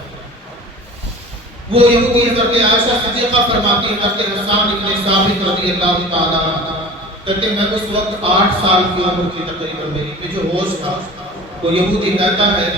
وہ یہودی حضرت عائشہ صدیقہ فرماتی ہیں، حضرت حسان ابن ثابت رضی اللہ تعالیٰ کہتے میں اس وقت 8 سال کی عمر کی تقریباً میری جو ہوش تھا. وہ یہودی کہتا ہے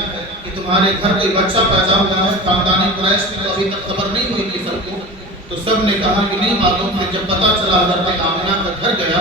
کہ تمہارے گھر کوئی بچہ پیدا ہوا ہے. خاندان قریش میں ابھی تک خبر نہیں ہوئی تھی سب کو. تو سب نے کہا کہ نہیں معلوم. کہ جب پتا چلا حضرت آمنہ کا گھر گیا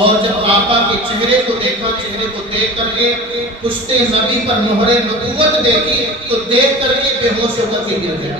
اور جب آقا کے چہرے کو دیکھا، چہرے کو دیکھ کر کے پشتے نبی پر مہر نبوت دیکھی تو دیکھ کر کے بے ہوش ہو کر کے گر گیا.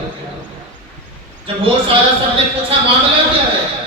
جب ہوش آیا سب نے پوچھا معاملہ کیا ہے؟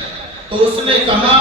تو اس نے کہا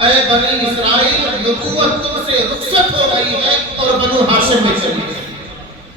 اے بنی اسرائیل، نبوت تم سے رخصت ہو گئی ہے اور بنو ہاشم میں چلی گئی.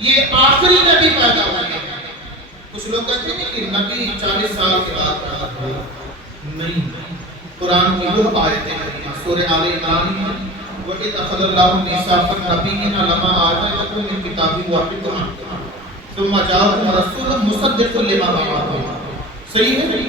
یہ آخری نبی پیدا ہوئے. کچھ لوگ کہتے ہیں کہ نبی 40 سال کے بعد پیدا ہوئے. نہیں، قرآن کی وہ آیتیں ہیں سورہ آل عمران میں وَإِذْ أَخَذَ اللَّهُ مِيثَاقَ النَّبِيِّينَ لَمَا آتَيْتُكُم مِّن كِتَابٍ وَحِكْمَةٍ ثُمَّ جَاءَكُمْ رَسُولٌ مُصَدِّقٌ لِّمَا مَعَكُمْ. صحیح ہے.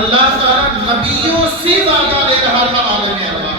اللہ تعالیٰ نبیوں سے وعدہ لے رہا تھا عالم ارواح.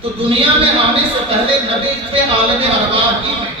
تو دنیا میں آنے سے پہلے نبی تھے عالم ارواح کی میں،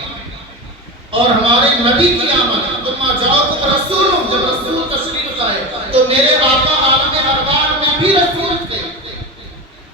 اور ہمارے نبی کی آمد ثم جاءکم رسول، جب رسول تشریف لائے تو میرے آقا عالم ارواح میں بھی رسول تھے.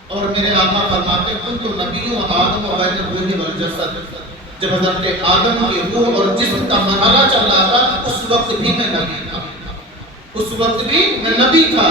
اور میرے آقا فرماتے ہیں تو نبی و آدم و بین الروح والجسد. جب حضرت آدم کی روح اور جسم کا مرحلہ چل رہا تھا اس وقت بھی میں نبی تھا. اس وقت بھی میں نبی تھا.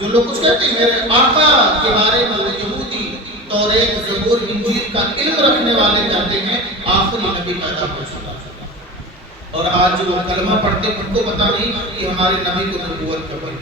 جو لوگ کچھ کہتے ہیں میرے آقا کے بارے میں یہودی توریت زبور انجیل کا علم رکھنے والے کہتے ہیں آخری نبی پیدا ہو چکا. اور آج جو کلمہ پڑھتے ان کو پتہ نہیں کہ ہمارے نبی کو نبوت کب ہوئی.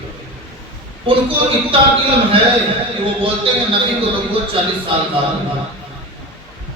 ان کو اتنا علم ہے کہ وہ بولتے ہیں نبی کو نبوت 40 سال بعد.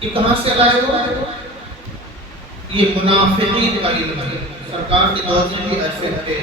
یہ کہاں سے لائے ہو؟ یہ منافقین کا علم ہے. سرکار کے دور میں بھی ایسے تھے.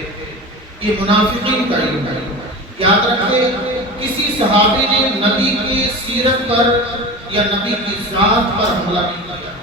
یہ منافقین کا علم ہے. یاد رکھیں کسی صحابی نے نبی کی سیرت پر یا نبی کی ذات پر حملہ نہیں کیا.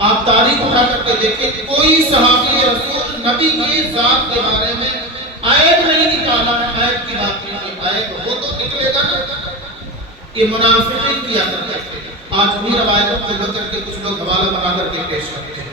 آپ تاریخ اٹھا کر کے دیکھیں کوئی صحابی رسول نبی کی ذات کے بارے میں عیب نہیں نکالا ہے. عیب کی بات نہیں کی. عیب وہ تو نکلے گا. یہ منافقین کیا کرتے ہیں. آج بھی روایتوں کو لے کر کے کچھ لوگ حوالہ بنا کر کے پیش کرتے ہیں.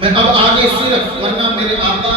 میں اب آگے صرف ورنہ میرے آقا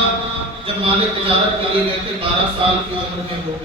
جب مال تجارت کے لیے گئے تھے 12 سال کی عمر میں ہو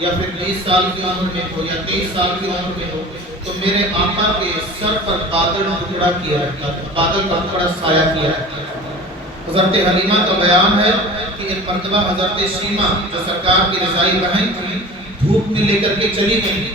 یا پھر 20 سال کی عمر میں ہو یا 23 سال کی عمر میں ہو تو میرے آقا کے سر پر بادل ٹکڑا کیا رکھتا تھا، بادل کا ٹکڑا سایہ کیا رکھتا تھا۔ حضرت حلیمہ کا بیان ہے کہ ایک مرتبہ حضرت شیمہ جو سرکار کی رضائی بہن تھی دھوپ میں لے کر کے چلی گئی۔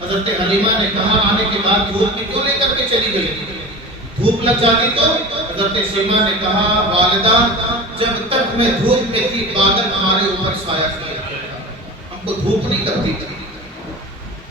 حضرت حلیمہ نے کہا آنے کے بعد دھوپ میں کیوں لے کر کے چلی گئی؟ دھوپ لگ جاتی تو؟ حضرت شیمہ نے کہا والدہ جب تک میں دھوپ میں تھی بادل ہمارے اوپر سایہ کیا رہتا تھا، ہم کو دھوپ نہیں کرتی تھی،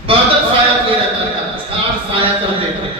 بادل سایہ کیا رہتا تھا، چھاڑ سایہ کرتے تھے،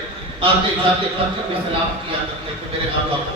آتے جاتے پتھر میں سلام کیا کرتے تھے میرے آقا کو۔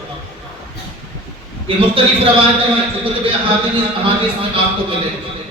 یہ مختلف روایتیں ہیں جو کتب احادیث میں آپ کو ملے گی۔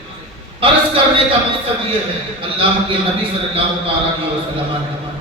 عرض کرنے کا مقصد یہ ہے اللہ کے نبی صلی اللہ علیہ وسلم نے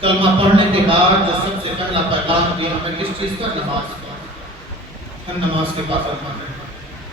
کلمہ پڑھنے کے بعد جو سب سے پہلا پیغام دیا ہمیں کس چیز کا؟ نماز کا۔ ہم نماز کے پابند ہیں۔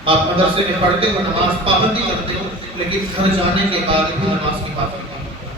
آپ مدرسے میں پڑھتے ہو نماز پابندی کرتے ہو لیکن گھر جانے کے بعد بھی نماز کی پابندی کرتے ہو۔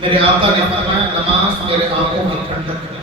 میرے آقا نے فرمایا نماز میرے آنکھوں میں ٹھنڈک ہے۔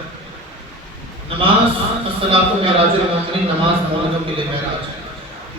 نماز الصلاۃ معراج المومنین، نماز مومنوں کے لیے معراج ہے۔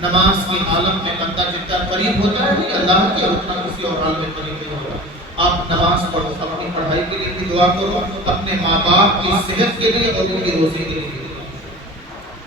نماز کی عالم میں بندہ جتنا قریب ہوتا ہے نہیں اللہ کے اتنا کسی اور عالم میں قریب نہیں ہوتا۔ آپ نماز پڑھو، اپنی پڑھائی کے لیے بھی دعا کرو، اپنے ماں باپ کی صحت کے لیے اور ان کی روزی کے لیے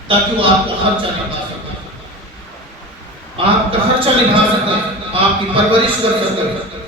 تاکہ وہ آپ کا خرچہ نبھا سکے، آپ کا خرچہ نبھا سکے، آپ کی پرورش کر سکے۔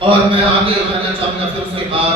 اور میں آگے کہنا چاہوں گا پھر اس کے بعد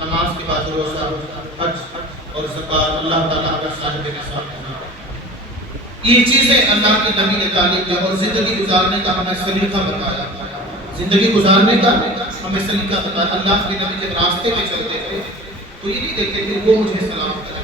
نماز کے بعد روزہ، حج اور زکوٰۃ، اللہ تعالیٰ کا صاحب نصاب ہونا۔ یہ چیزیں اللہ کے نبی نے تعلیم دیا اور زندگی گزارنے کا ہمیں سلیقہ بتایا، زندگی گزارنے کا ہمیں سلیقہ بتایا۔ اللہ کے نبی جب راستے میں چلتے تھے تو یہ نہیں دیکھتے تھے وہ مجھے سلام کرے،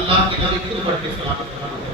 اللہ کے نبی خود بڑھ کے سلام کرتے،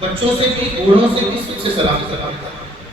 بچوں سے بھی بوڑھوں سے بھی سب سے سلام کرتے۔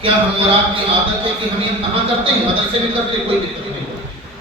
کیا ہم اور آپ کی عادت ہے کہ ہم یہ کہاں کرتے ہیں؟ مدرسے میں کرتے کوئی دقت نہیں،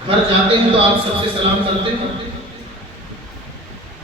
گھر جاتے ہیں تو آپ سب سے سلام کرتے ہیں؟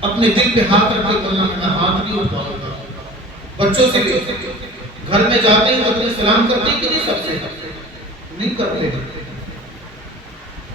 اپنے دل پہ ہاتھ رکھ کے بولنا میں ہاتھ نہیں اٹھاؤں گا۔ بچوں سے بھی گھر میں جاتے ہیں تو اپنے سلام کرتے ہیں کہ نہیں؟ سب سے نہیں کرتے۔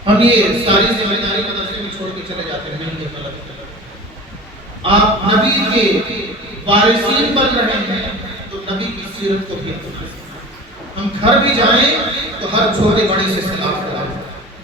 ہم یہ ساری ذمہ داری مدرسے میں چھوڑ کے چلے جاتے ہیں، نہیں یہ غلط ہے۔ آپ نبی کے وارثین بن رہے ہیں تو نبی کی سیرت کو بھی ہم گھر بھی جائیں تو ہر چھوٹے بڑے سے سلام کریں،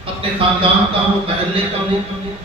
اپنے خاندان کا ہو، محلے کا ہو،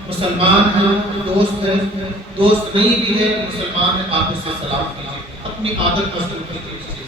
مسلمان ہے، دوست ہے، دوست نہیں بھی ہے، مسلمان ہے، آپ اس سے سلام کیجیے، اپنی عادت مضبوط کیجیے،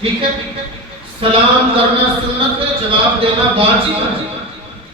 ٹھیک ہے؟ سلام کرنا سنت ہے، جواب دینا واجب ہے،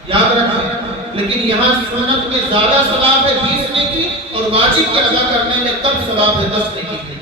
یاد رکھیں۔ لیکن یہاں سنت میں زیادہ ثواب ہے 20 نیکی اور واجب کے ادا کرنے میں کم ثواب ہے 10 نیکی۔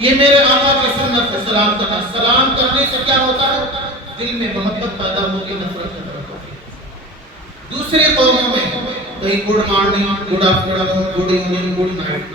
یہ میرے آقا کی سنت ہے سلام کرنا۔ سلام کرنے سے کیا ہوتا ہے؟ دل میں محبت پیدا ہوتی، نفرت پیدا ہوتی۔ دوسری قوموں میں کہیں good morning, good afternoon, good evening, good night,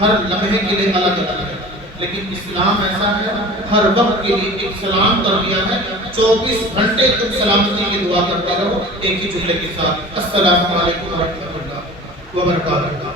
ہر لمحے کے لیے الگ الگ ہے، لیکن اسلام ایسا ہے ہر وقت کے لیے ایک سلام کر دیا ہے۔ 24 گھنٹے تم سلامتی کی دعا کرتے رہو ایک ہی جملے کے ساتھ، السلام علیکم ورحمۃ اللہ وبرکاتہ۔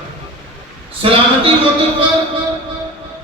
سلامتی ہو تم پر،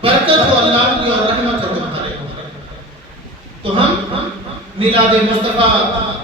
برکت ہو اللہ کی اور رحمت ہو تمہارے اوپر۔ تو ہم میلاد مصطفیٰ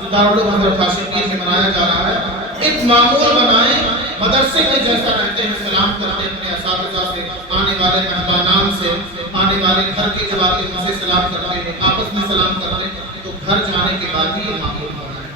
جو دارالعلوم حضرت ہاشم پیر میں منایا جا رہا ہے ایک معمول بنائیں، مدرسے میں جیسا رہتے ہیں سلام کرتے اپنے اساتذہ سے، آنے والے مہمانان سے، آنے والے گھر کے جب آتے ہیں ان سے سلام کرتے ہیں، آپس میں سلام کرتے ہیں، تو گھر جانے کے بعد بھی یہ معمول بنائیں۔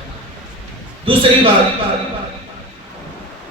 دوسری بات،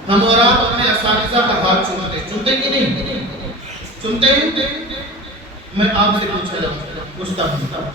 ہم اور آپ اپنے اساتذہ کا ہاتھ چومتے کہ نہیں؟ چومتے ہیں؟ میں آپ سے پوچھتا ہوں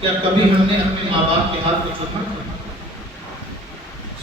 کیا کبھی ہم نے اپنے ماں باپ کے ہاتھ کو چوما؟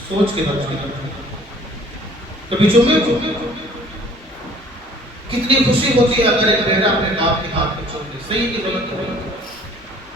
سوچ کے بتائیں، کبھی چومے؟ کتنی خوشی ہوتی ہے اگر ایک بیٹا اپنے باپ کے ہاتھ کو چوم لے، صحیح کی غلط ہے؟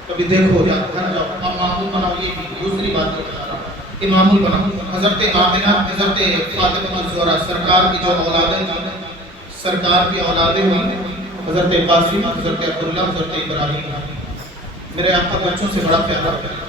کبھی دیکھو یا گھر جاؤ، اب معمول بناؤ، یہ بھی دوسری بات بتا رہا ہوں کہ معمول بناؤ۔ حضرت آمنہ، حضرت فاطمہ الزہرا سرکار کی جو اولادیں تھیں، سرکار کی اولادیں ہوئی، حضرت قاسم، حضرت عبداللہ، حضرت ابراہیم۔ میرے آقا بچوں سے بڑا پیار کرتے ہیں۔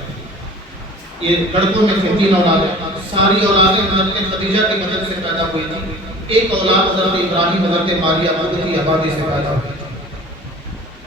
یہ لڑکوں میں 3 اولادیں، ساری اولادیں حضرت خدیجہ کی مدد سے پیدا ہوئی تھی۔ ایک اولاد حضرت ابراہیم حضرت ماریہ کی آبادی سے پیدا ہوئی تھی،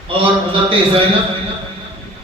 اور حضرت زینب،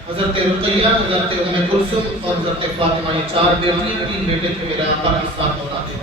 حضرت رقیہ، حضرت ام کلثوم اور حضرت فاطمہ، یہ 4 بیٹیاں، 3 بیٹے تھے میرے آقا کی 7 اولادیں۔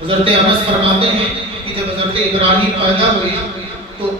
حضرت انس فرماتے ہیں کہ جب حضرت ابراہیم پیدا ہوئی تو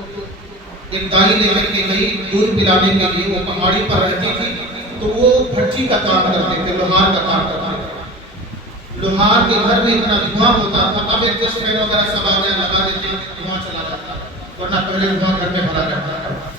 ایک دائی لے کر کے گئی دودھ پلانے کے لیے، وہ پہاڑی پر رہتی تھی، تو وہ بھٹی کا کام کرتے تھے، لوہار کا کام کرتے تھے۔ لوہار کے گھر میں اتنا دھواں ہوتا تھا، اب ایک فین وغیرہ سب آ گیا، لگا دیتے دھواں چلا جاتا، ورنہ پہلے دھواں گھر میں بھرا رہتا تھا۔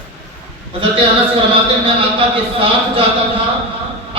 حضرت انس فرماتے ہیں میں آقا کے ساتھ جاتا تھا،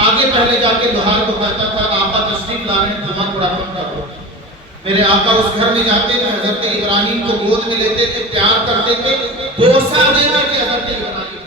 آگے پہلے جا کے لوہار کو کہتا تھا آقا تشریف لا رہے ہیں، دھواں تھوڑا کم کر دو۔ میرے آقا اس گھر میں جاتے تھے، حضرت ابراہیم کو گود میں لیتے تھے، پیار کرتے تھے، بوسہ دیتے تھے، حضرت ابراہیم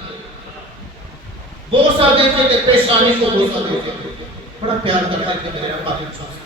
بوسہ دیتے تھے، پیشانی کو بوسہ دیتے تھے، بڑا پیار کرتے تھے میرے آقا کے ساتھ۔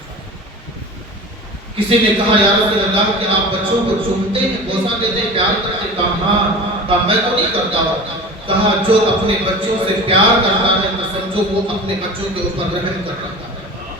کسی نے کہا یا رسول اللہ کہ آپ بچوں کو چومتے ہیں، بوسہ دیتے ہیں، پیار کرتے ہیں؟ کہا ہاں، کہا میں تو نہیں کرتا ہوں۔ کہا جو اپنے بچوں سے پیار کرتا ہے تو سمجھو وہ اپنے بچوں کے اوپر رحم کر رہا ہے،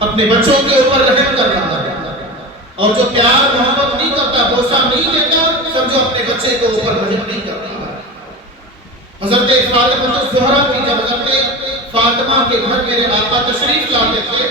اپنے بچوں کے اوپر رحم کر رہا ہے، اور جو پیار محبت نہیں کرتا، بوسہ نہیں دیتا، سمجھو اپنے بچے کے اوپر رحم نہیں کر رہا ہے۔ حضرت فاطمہ الزہرا کی جب حضرت فاطمہ کے گھر میرے آقا تشریف لاتے تھے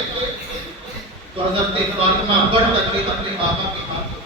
تو حضرت فاطمہ بڑھ کر کے اپنے آقا کے ہاتھ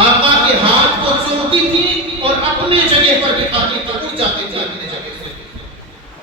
آقا کے ہاتھ کو چومتی تھی اور اپنے جگہ پر بٹھاتی تھی، اٹھ جاتی تھی اپنے جگہ سے۔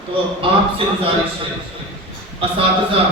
تو آپ سے گزارش ہے، اساتذہ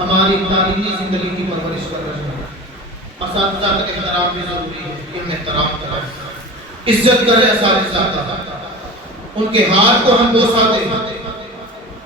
ہماری تعلیمی زندگی کی پرورش کر رہے ہیں، اساتذہ کا احترام بھی ضروری ہے، ان احترام کریں، عزت کریں اساتذہ کا، ان کے ہاتھ کو ہم بوسہ دیں،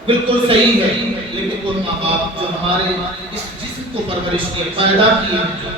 بالکل صحیح ہے، لیکن ان ماں باپ جو ہمارے اس جسم کو پرورش کیے، پیدا کیے،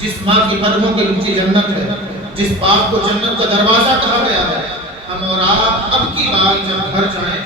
جس ماں کی قدموں کے نیچے جنت ہے، جس باپ کو جنت کا دروازہ کہا گیا ہے، ہم اور آپ اب کی بار جب گھر جائیں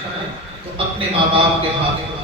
تو اپنے ماں باپ کے ہاتھ کو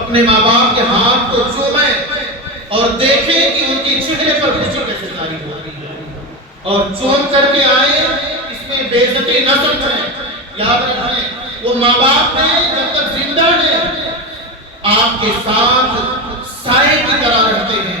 اپنے ماں باپ کے ہاتھ کو چومیں اور دیکھیں کہ ان کے چہرے پر خوشی کیسے جاری ہو رہی ہے، اور چوم کر کے آئیں، اس میں بے عزتی نہ سمجھیں۔ یاد رکھیں وہ ماں باپ ہیں جب تک زندہ ہیں آپ کے ساتھ سائے کی طرح رہتے ہیں،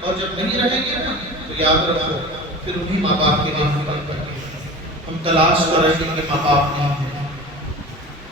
اور جب نہیں رہیں گے تو یاد رکھو پھر انہی ماں باپ کے نام پر ہم تلاش کر رہے ہیں کہ ماں باپ نہیں ہیں،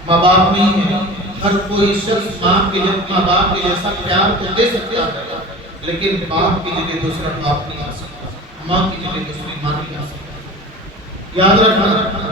ماں باپ نہیں ہیں۔ ہر کوئی شخص ماں کے باپ کے جیسا پیار تو دے سکتا ہے، لیکن باپ کی جگہ دوسرا باپ نہیں آ سکتا، ماں کی جگہ دوسری ماں نہیں آ سکتا۔ یاد رکھنا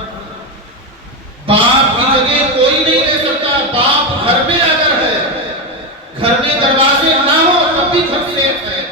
باپ کی جگہ کوئی نہیں لے سکتا۔ باپ گھر میں اگر ہے، گھر میں دروازے نہ ہو تب بھی گھر سیف ہے،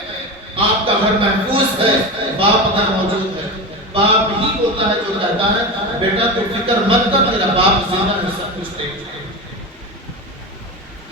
آپ کا گھر محفوظ ہے، باپ اگر موجود ہے۔ باپ ہی ہوتا ہے جو کہتا ہے بیٹا تو فکر مت کر، میرا باپ زندہ ہے، سب کچھ دیکھ چکے۔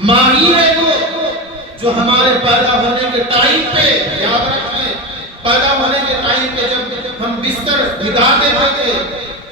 ماں ہی ہے وہ جو ہمارے پیدا ہونے کے ٹائم پہ، یاد رکھیں پیدا ہونے کے ٹائم پہ جب ہم بستر بھگا دیتے تھے،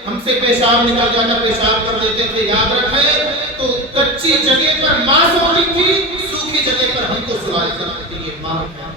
ہم سے پیشاب نکل جاتا، پیشاب کر دیتے تھے، یاد رکھیں تو کچی جگہ پر ماں سوتی تھی، سوکھی جگہ پر ہم کو سلائی کرتی تھی۔ یہ ماں ہے،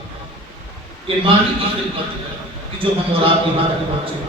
یہ ماں ہی کی خدمت ہے کہ جو ہم اور آپ کی ماں کی بچے،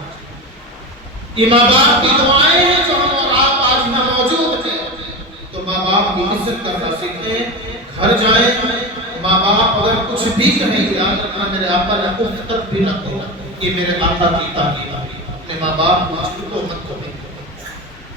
یہ ماں باپ کی دعائیں ہیں جو ہم اور آپ آج یہاں موجود ہیں۔ تو ماں باپ کی عزت کرنا سیکھیں، گھر جائیں، ماں باپ اگر کچھ بھی کہیں یاد رکھنا میرے آقا نے اف تک بھی نہ کہا، یہ میرے آقا کی تعلیم ہے، اپنے ماں باپ کو چھوٹو مت کریں۔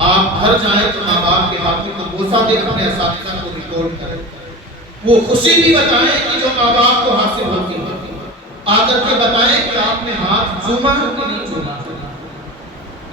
آپ گھر جائیں تو ماں باپ کے ہاتھوں کو بوسہ دیں، اپنے اساتذہ کو ریکارڈ کریں، وہ خوشی بھی بتائیں کہ جو ماں باپ کو حاصل ہوتی ہے، آ کر کے بتائیں کہ آپ نے ہاتھ چوما ہے کہ نہیں چوما۔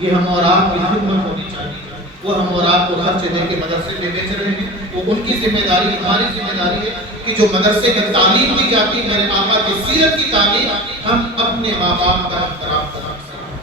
یہ ہم اور آپ کی خدمت ہونی چاہیے۔ وہ ہم اور آپ کو خرچ دے کے مدرسے میں بیچ رہے ہیں، وہ ان کی ذمہ داری، ہماری ذمہ داری ہے کہ جو مدرسے میں تعلیم دی جاتی ہے، میرے آقا کی سیرت کی تعلیم، ہم اپنے ماں باپ کا احترام کرنا سیکھیں،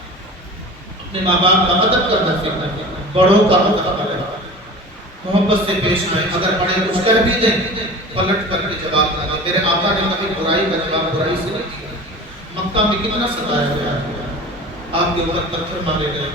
اپنے ماں باپ کا ادب کرنا سیکھیں، بڑوں کا ادب کریں، محبت سے پیش آئیں۔ اگر بڑے کچھ کر بھی دیں پلٹ کر کے جواب دیں۔ میرے آقا نے کبھی برائی کا جواب برائی سے نہیں کیا۔ مکہ میں کتنا ستایا گیا، آپ کے اوپر پتھر مارے گئے،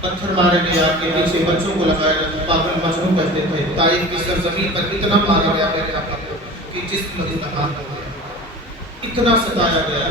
پتھر مارے گئے، آپ کے پیچھے بچوں کو لگایا گیا، پاگل مجنون کہتے تھے۔ طائف کی سرزمین پر اتنا مارا گیا میرے آقا کو کہ جسم انتقال ہو گیا، اتنا ستایا گیا،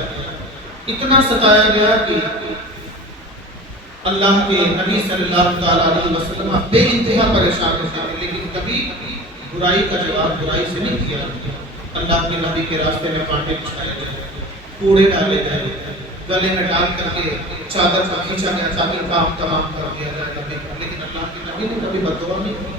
اتنا ستایا گیا کہ اللہ کے نبی صلی اللہ علیہ وسلم بے انتہا پریشان ہوتے تھے، لیکن کبھی برائی کا جواب برائی سے نہیں کیا۔ اللہ کے نبی کے راستے میں کانٹے بچھائے گئے، کوڑے ڈالے گئے، گلے میں ڈال کر کے چادر کو کھینچا گیا تاکہ کام تمام کر دیا جائے نبی کا، لیکن اللہ کے نبی نے کبھی بد دعا نہیں کی،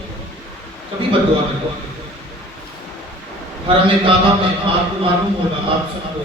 کبھی بد دعا نہیں کی۔ حرم کعبہ میں آپ کو معلوم ہوگا، آپ سب کو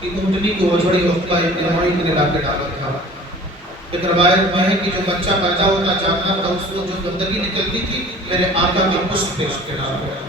کہ اونٹنی کو وجڑی عقبہ ابن معیط نے لا کے ڈالا تھا. ایک روایت میں ہے کہ جو بچہ پیدا ہوتا جانور تھا اس کو جو گندگی نکلتی تھی میرے آقا کے پشت پہ اس کے ڈالا گیا.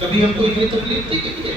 کبھی ہم کو اتنی تکلیف تھی کہ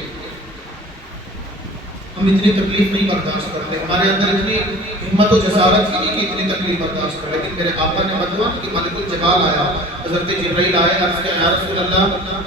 ہم اتنی تکلیف نہیں برداشت کرتے. ہمارے اندر اتنی ہمت و جسارت تھی کہ اتنی تکلیف برداشت کرے. لیکن میرے آقا نے بدوا کہ ملک الجبال آیا, حضرت جبرائیل آئے, عرض کیا یا رسول اللہ,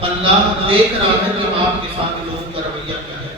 اللہ دیکھ رہا ہے کہ آپ کے ساتھ لوگوں کا رویہ کیا ہے.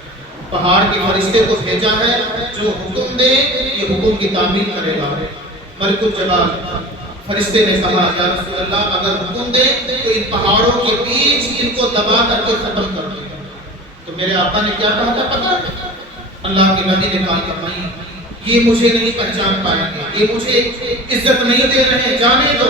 پہاڑ کے فرشتے کو بھیجا ہے, جو حکم دے یہ حکم کی تعمیل کرے گا. ملک الجبال فرشتے نے کہا یا رسول اللہ اگر حکم دے تو ان پہاڑوں کے بیچ ان کو دبا کر کے ختم کر دے. تو میرے آقا نے کیا کہا تھا پتہ ہے؟ اللہ کے نبی نے کہا فرمائی یہ مجھے نہیں پہچان پائیں گے, یہ مجھے عزت نہیں دے رہے, جانے دو.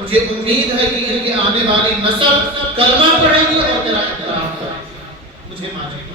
مجھے امید ہے کہ ان کے آنے والی نسل کلمہ پڑھے گی اور میرا احترام کرے گی, مجھے مانے گی.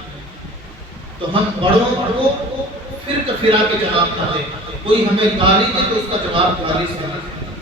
تو ہم بڑوں کو پھر کے جواب نہ دیں. کوئی ہمیں گالی دے تو اس کا جواب گالی سے نہ دیں.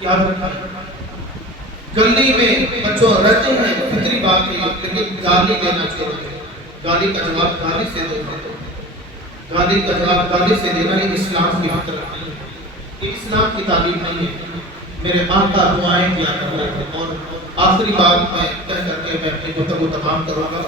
یاد رکھنا گلی میں بچوں رہتے ہیں فطری بات ہے, لیکن گالی دینا چھوڑ دیں. گالی کا جواب گالی سے دو, گالی کا جواب گالی سے دینا یہ اسلام کی فطرت نہیں ہے, یہ اسلام کی تعلیم نہیں ہے. میرے آقا دعائیں کیا کرتے ہیں. اور آخری بات میں کہہ کر کے میں اپنی گفتگو تمام کروں گا.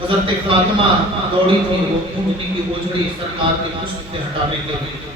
حضرت فاطمہ دوڑی تھی وہ اونٹنی کی بوجھڑی سرکار کے پشت سے ہٹانے کے لیے.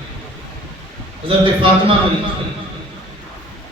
حضرت فاطمہ ہوئی تھی.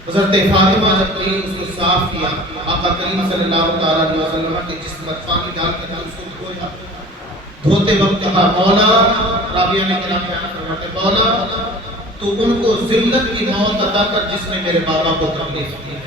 حضرت فاطمہ جب گئی اس کو صاف کیا, آقا کریم صلی اللہ علیہ وسلم کے جسم پر پانی ڈال کر اس کو دھویا. دھوتے وقت کہا مولا, رابعہ نے کہا فرماتے مولا تو ان کو ذلت کی موت عطا کر جس نے میرے بابا کو تکلیف دی ہے,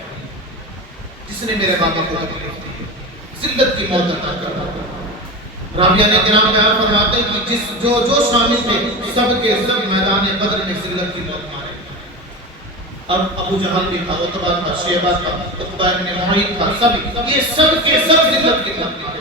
جس نے میرے بابا کو تکلیف دی ہے, ذلت کی موت عطا کر. رابعہ نے کرام بیان فرماتے ہیں کہ جو شامل تھے سب کے سب میدان بدر میں ذلت کی موت مارے. اب ابو جہل بھی تھا, عتبہ تھا, شیبہ تھا, عقبہ ابن معیط تھا, سب یہ سب کے سب ذلت کی موت مارے.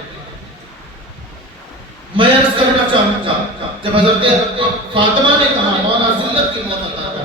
میں عرض کرنا چاہوں گا جب حضرت فاطمہ نے کہا مولا ذلت کی موت عطا کر,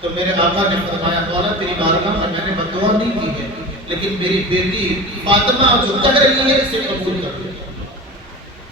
تو میرے آقا نے فرمایا مولا تیری بارگاہ میں نے بد دعا نہیں کی ہے, لیکن میری بیٹی فاطمہ جو کہہ رہی ہے اسے قبول کر لے,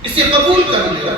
اسے قبول کر لے.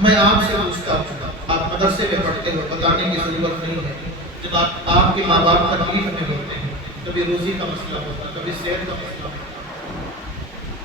میں آپ سے پوچھتا ہوں, آپ مدرسے میں پڑھتے ہو, بتانے کی ضرورت نہیں ہے. جب آپ کے ماں باپ تکلیف میں ہوتے ہیں, کبھی روزی کا مسئلہ ہوتا ہے, کبھی صحت کا مسئلہ ہوتا ہے,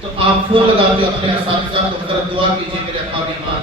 تو آپ فون لگاتے اپنے اساتذہ کو حضرت دعا کیجیے میرے ابا بیمار.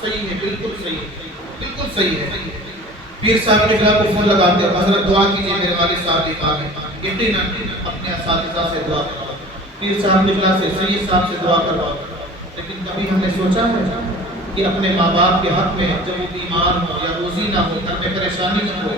صحیح ہے, بالکل صحیح ہے, بالکل صحیح ہے. پیر صاحب کے خلاف فون لگاتے حضرت دعا کیجیے میرے والد صاحب بیمار ہیں, یقیناً اپنے اساتذہ سے دعا کروا, پیر صاحب کے خلاف سے سید صاحب سے دعا کروا. لیکن کبھی ہم نے سوچا ہے کہ اپنے ماں باپ کے حق میں جب وہ بیمار ہو یا روزی نہ ہو, گھر میں پریشانی نہ ہو,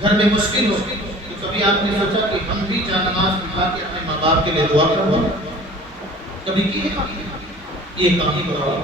گھر میں مشکل ہو, تو کبھی آپ نے سوچا کہ ہم بھی جان نماز اٹھا کے اپنے ماں باپ کے لیے دعا کروا, کبھی کی ہے؟ یہ کام ہی کروا.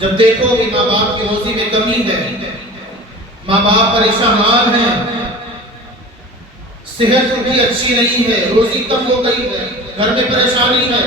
جب دیکھو کہ ماں باپ کی روزی میں کمی ہے, ماں باپ پریشان ہیں, صحت ان کی اچھی نہیں ہے, روزی کم ہو گئی ہے, گھر میں پریشانی ہے,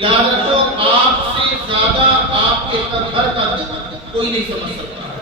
یاد رکھو آپ سے زیادہ آپ کے گھر کا دکھ کوئی نہیں سمجھ سکتا.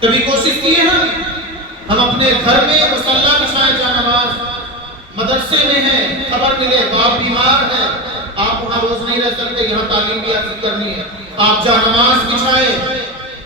کبھی کوشش کی ہے ہم اپنے گھر میں مصلی بچھائے جا نماز, مدرسے میں ہیں, خبر ملے باپ بیمار ہے, آپ وہاں روز نہیں رہ سکتے, یہاں تعلیم بھی حاصل کرنی ہے, آپ جا نماز بچھائے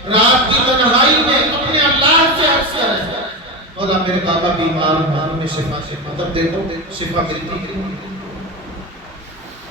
رات کی تنہائی میں اپنے اللہ سے عرض کریں مولا میرے بابا بیمار ہیں, انہیں شفا سے مدد دے دو, شفا ملتی ہے.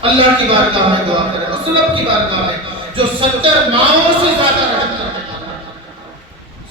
اللہ کی بارگاہ میں دعا کریں, اس رب کی بارگاہ میں جو 70 ماؤں سے زیادہ رحم کرنے والا ہے,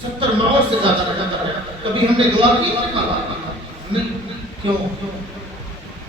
70 ماؤں سے زیادہ رحم کرنے والا. کبھی ہم نے دعا کی نہیں, کیوں؟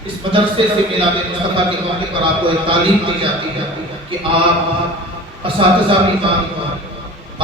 اس مدرسے سے میلاد مصطفیٰ کے موقع پر آپ کو ایک تعلیم دی جاتی ہے کہ آپ اساتذہ بیمار ہو,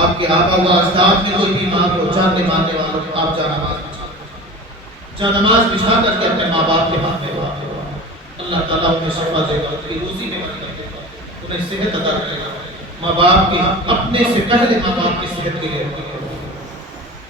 آپ کے آبا و اجداد میں کوئی بیمار ہو, جاننے ماننے والوں کو آپ جا نماز بچھا کر کے اپنے ماں باپ کے ہاتھ میں دعا کرو. اللہ تعالیٰ انہیں شفا دے گا, ان کی روزی میں برکت دے گا, انہیں صحت عطا کرے گا. ماں باپ کی اپنے سے پہلے ماں باپ کی صحت کے لیے کرو.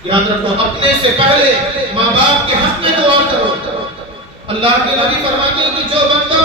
یاد رکھو اپنے سے پہلے ماں باپ کے حق میں دعا کرو. اللہ کے نبی فرماتے ہیں کہ جو بندہ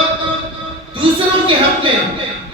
دوسروں کے حق میں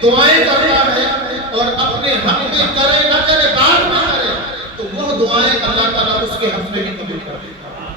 دعائیں کرتا ہے اور اپنے حق میں کرے نہ کرے, بعد نہ کرے, تو وہ دعائیں اللہ تعالیٰ اس کے حق میں بھی قبول کر دیتا ہے.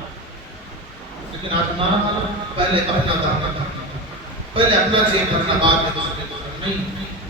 لیکن آج ہمارا پہلے اپنا دعویٰ کرنا, پہلے اپنا جیب بھرنا, بعد میں دوسرے کو نہیں.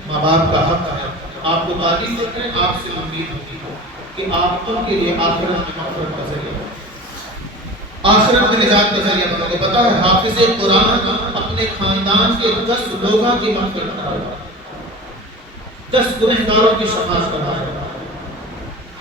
ماں باپ کا حق ہے، آپ کو تعلیم دیتے ہیں، آپ سے امید ہوتی ہے کہ آپ ان کے لیے آخرت میں مغفرت کا ذریعہ بنیں، آخرت میں نجات کا ذریعہ بنو گے۔ پتہ ہے حافظ قرآن اپنے خاندان کے 10 لوگوں کی مغفرت کرائے گا، 10 گنہگاروں کی شفاعت کرائے گا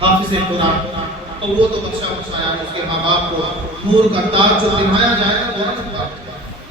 حافظ قرآن۔ اور وہ تو بخشا بخشایا ہے، اس کے ماں باپ کو نور کا تاج جو پہنایا جائے گا وہ رنگ کا،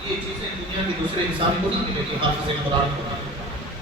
یہ چیزیں دنیا کے دوسرے انسان کو نہیں ملے گی۔ حافظ قرآن کو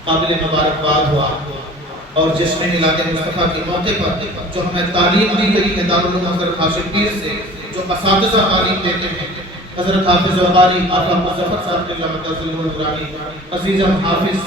قابل مبارکباد ہوا، اور جشن میلاد مصطفیٰ کے موقع پر جو ہمیں تعلیم دی گئی ہے دارالعلوم حضرت ہاشم پیر سے، جو اساتذہ تعلیم دیتے ہیں، حضرت حافظ وقاری آقا مظفر صاحب کے نورانی، عزیزم حافظ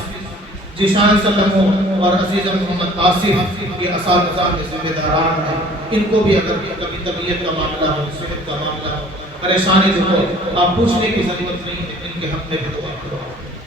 جیشان سلموں اور عزیزم محمد قاسم، یہ اساتذہ کے ذمہ داران ہیں۔ ان کو بھی اگر کبھی طبیعت کا معاملہ ہو، صحت کا معاملہ ہو، پریشانی جو ہو، آپ پوچھنے کی ضرورت نہیں ہے، ان کے حق میں بھی دعا کرو،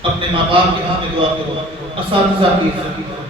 اپنے ماں باپ کے حق میں دعا کرو، اساتذہ کی عزت کرو،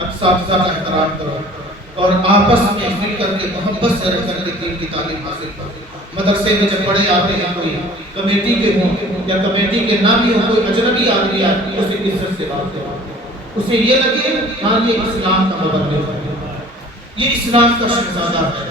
اساتذہ کا احترام کرو، اور آپس میں مل کر کے محبت سے رہ کر کے دین کی تعلیم حاصل کرو۔ مدرسے میں جب پڑھے آتے ہیں، کوئی کمیٹی کے ہوں یا کمیٹی کے نہ بھی ہوں، کوئی اجنبی آدمی آتی ہے، اسے عزت سے بات کرو، اسے یہ لگے ہاں یہ اسلام کا مبلغ ہے، یہ اسلام کا شہزادہ ہے،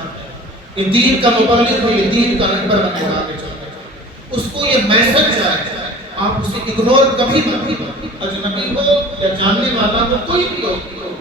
یہ دین کا مبلغ ہے، یہ دین کا رہبر بنے گا آگے چل کر۔ اس کو یہ میسج جائے، آپ اسے اگنور کبھی مت، اجنبی ہو یا جاننے والا ہو، کوئی بھی ہو،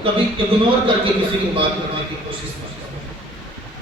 کبھی اگنور کر کے کسی کو بات کرنے کی کوشش مت کرو۔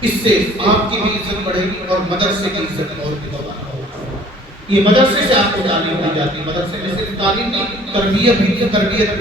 اس سے آپ کی بھی عزت بڑھے گی اور مدرسے کی عزت اور بھی دوبارہ ہوگی۔ یہ مدرسے سے آپ کو تعلیم دی جاتی ہے، مدرسے میں صرف تعلیم نہیں، تربیت بھی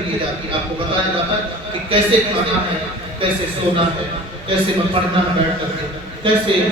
دی جاتی ہے۔ آپ کو بتایا جاتا ہے کہ کیسے کھانا ہے، کیسے سونا ہے، کیسے پڑھنا ہے بیٹھ کر کے، کیسے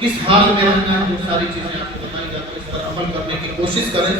کس حال میں رہنا ہے، وہ ساری چیزیں آپ کو بتائی جاتی ہیں۔ اس پر عمل کرنے کی کوشش کریں۔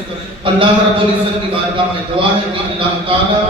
اللہ رب العزت کی بارگاہ میں دعا ہے کہ اللہ تعالیٰ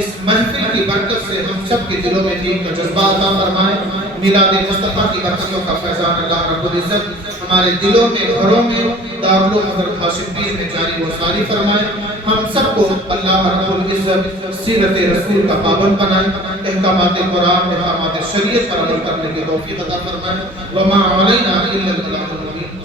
اس محفل کی برکت سے ہم سب کے دلوں میں دین کا جذبہ عطا فرمائے، میلاد مصطفیٰ کی برکتوں کا فیضان اللہ رب العزت ہمارے دلوں میں، گھروں میں، دارالعلوم حضرت ہاشم پیر میں جاری و ساری فرمائے۔ ہم سب کو اللہ رب العزت سیرت رسول کا پابند بنائے، احکامات قرآن، احکامات شریعت پر عمل کرنے کی توفیق عطا فرمائے۔ وما علینا الا البلاغ المبین۔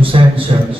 حسین صاحب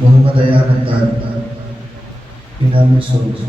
محمد ایان اندار انعام سعود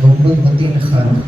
محمد متین خان